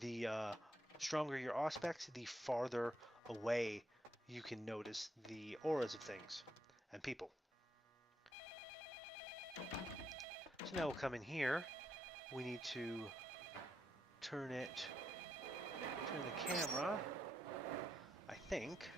The stronger your Auspex, the farther away you can notice the auras of things and people. So now we'll come in here. We need to turn the camera, I think.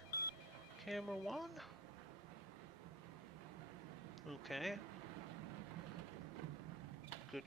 Camera 1? Okay.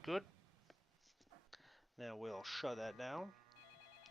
Good. Now we'll shut that down.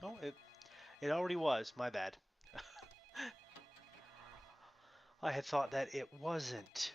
Oh, it already was. My bad. I had thought that it wasn't.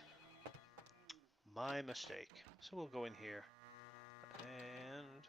My mistake. So we'll go in here. And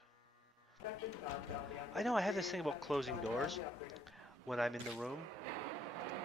I know I have this thing about closing doors when I'm in the room.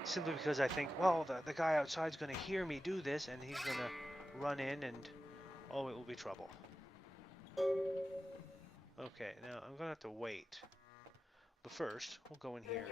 simply because I think, well, the guy outside's going to hear me do this, and he's going to run in, and oh, it will be trouble. Okay, now I'm going to have to wait. But first, we'll go in here.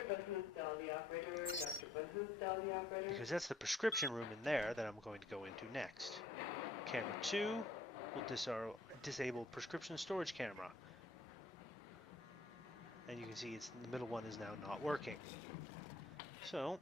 Because that's the prescription room in there that I'm going to go into next. Camera 2 will disable prescription storage camera. And you can see the middle one is now not working. So,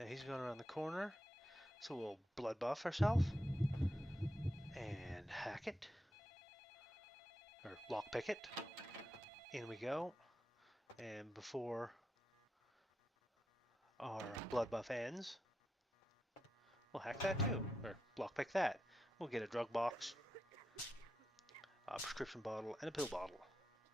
now he's going around the corner. So we'll blood buff ourselves. And hack it. Or lockpick it. In we go. And before our blood buff ends, we'll hack that too. Or lockpick that. We'll get a drug box, a prescription bottle, and a pill bottle.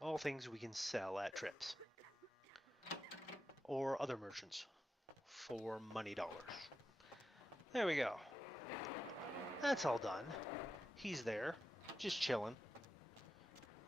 All things we can sell at trips. Or other merchants. For money dollars. There we go. That's all done. He's there. Just chilling.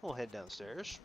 We'll head downstairs.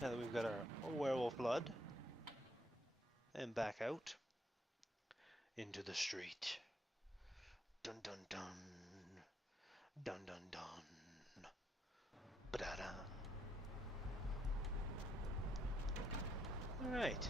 Now that we've got our werewolf blood. And back out. Into the street. Dun dun dun. Dun dun dun. Ba-da-da. Alright.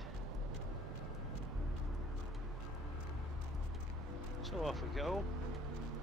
So off we go.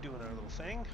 Doing our little thing.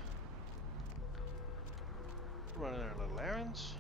Running our little errands.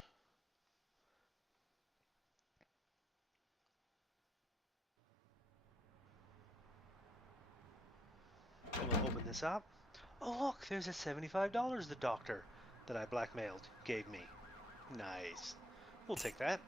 And we'll open this up. Oh look, there's a $75 the doctor that I blackmailed gave me. Nice. We'll take that.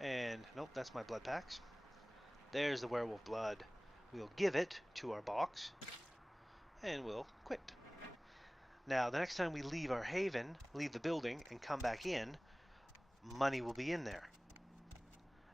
And nope, that's my blood packs. There's the werewolf blood. We'll give it to our box. And we'll quit. Now, the next time we leave our haven, leave the building, and come back in, money will be in there.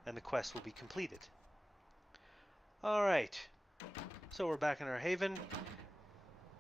And the quest will be completed. Alright. So we're back in our haven.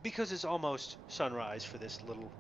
Because it's almost sunrise for this little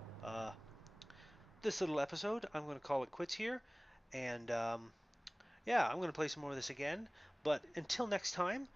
episode, I'm going to call it quits here. And yeah, I'm going to play some more of this again. But until next time,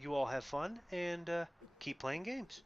you all have fun and keep playing games.